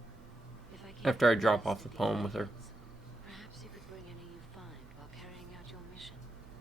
after I drop off the poem with her. Perhaps you could bring any you find while carrying out your mission.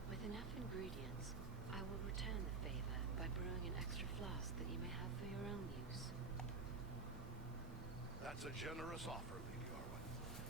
With enough ingredients, I will return the favor by brewing an extra flask that you may have for your own use. That's a generous offer, Lady Arwen.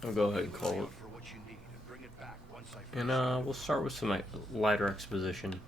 I'll go ahead and call it. For what you need and bring it back once I And we'll start with some lighter exposition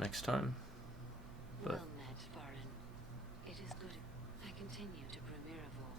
next time. But Well met, Farin. It is good. I continue to brew Miracle,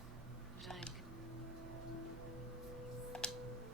but I am...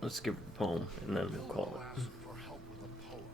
let's give her the poem and then we'll call it. Asked for help with a poem.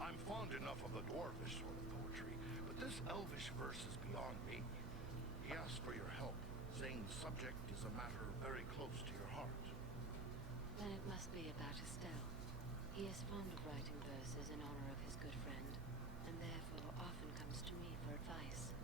I'm fond enough of the dwarvish sort of poetry, but this elvish verse is beyond me. He asked for your help, saying the subject is a matter very close to your heart. Then it must be about Estelle. He is fond of writing verses in honor of his good friend, and therefore often comes to me for advice.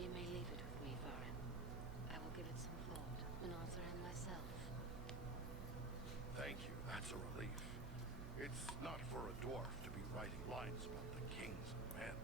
You may leave it with me, Farin. I will give it some thought and answer him myself. Thank you, that's a relief. It's not for a dwarf to be writing lines about the kings and men.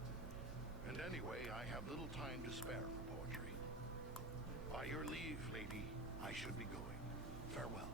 And anyway, I have little time to spare for poetry. By your leave, lady, I should be going. Farewell.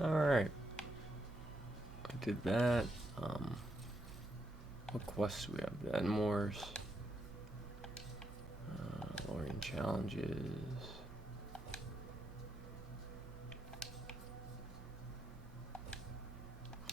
Alright. I did that. What quests do we have? The Edmores. Lorien challenges.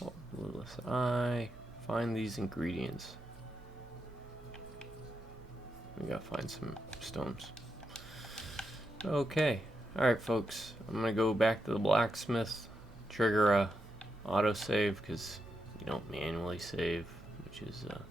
Oh, Blueless Eye. Find these ingredients. We gotta find some stones. Okay. Alright, folks. I'm gonna go back to the blacksmith. Trigger a autosave because you don't manually save, which is a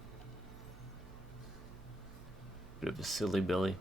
bit of a silly billy.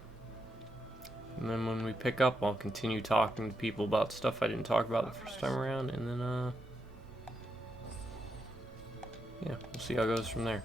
And then when we pick up, I'll continue talking to people about stuff I didn't talk about the first time around, and then yeah, we'll see how it goes from there.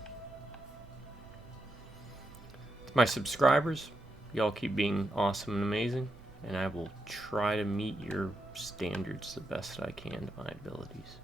To my subscribers, y'all keep being awesome and amazing, and I will try to meet your standards the best I can to my abilities.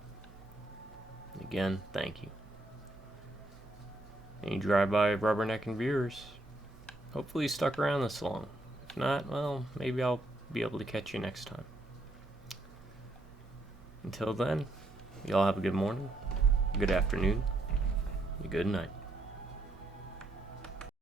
And again, thank you. Any drive-by rubbernecking viewers, hopefully you stuck around this long. If not, well, maybe I'll be able to catch you next time. Until then, y'all have a good morning, good afternoon, and good night.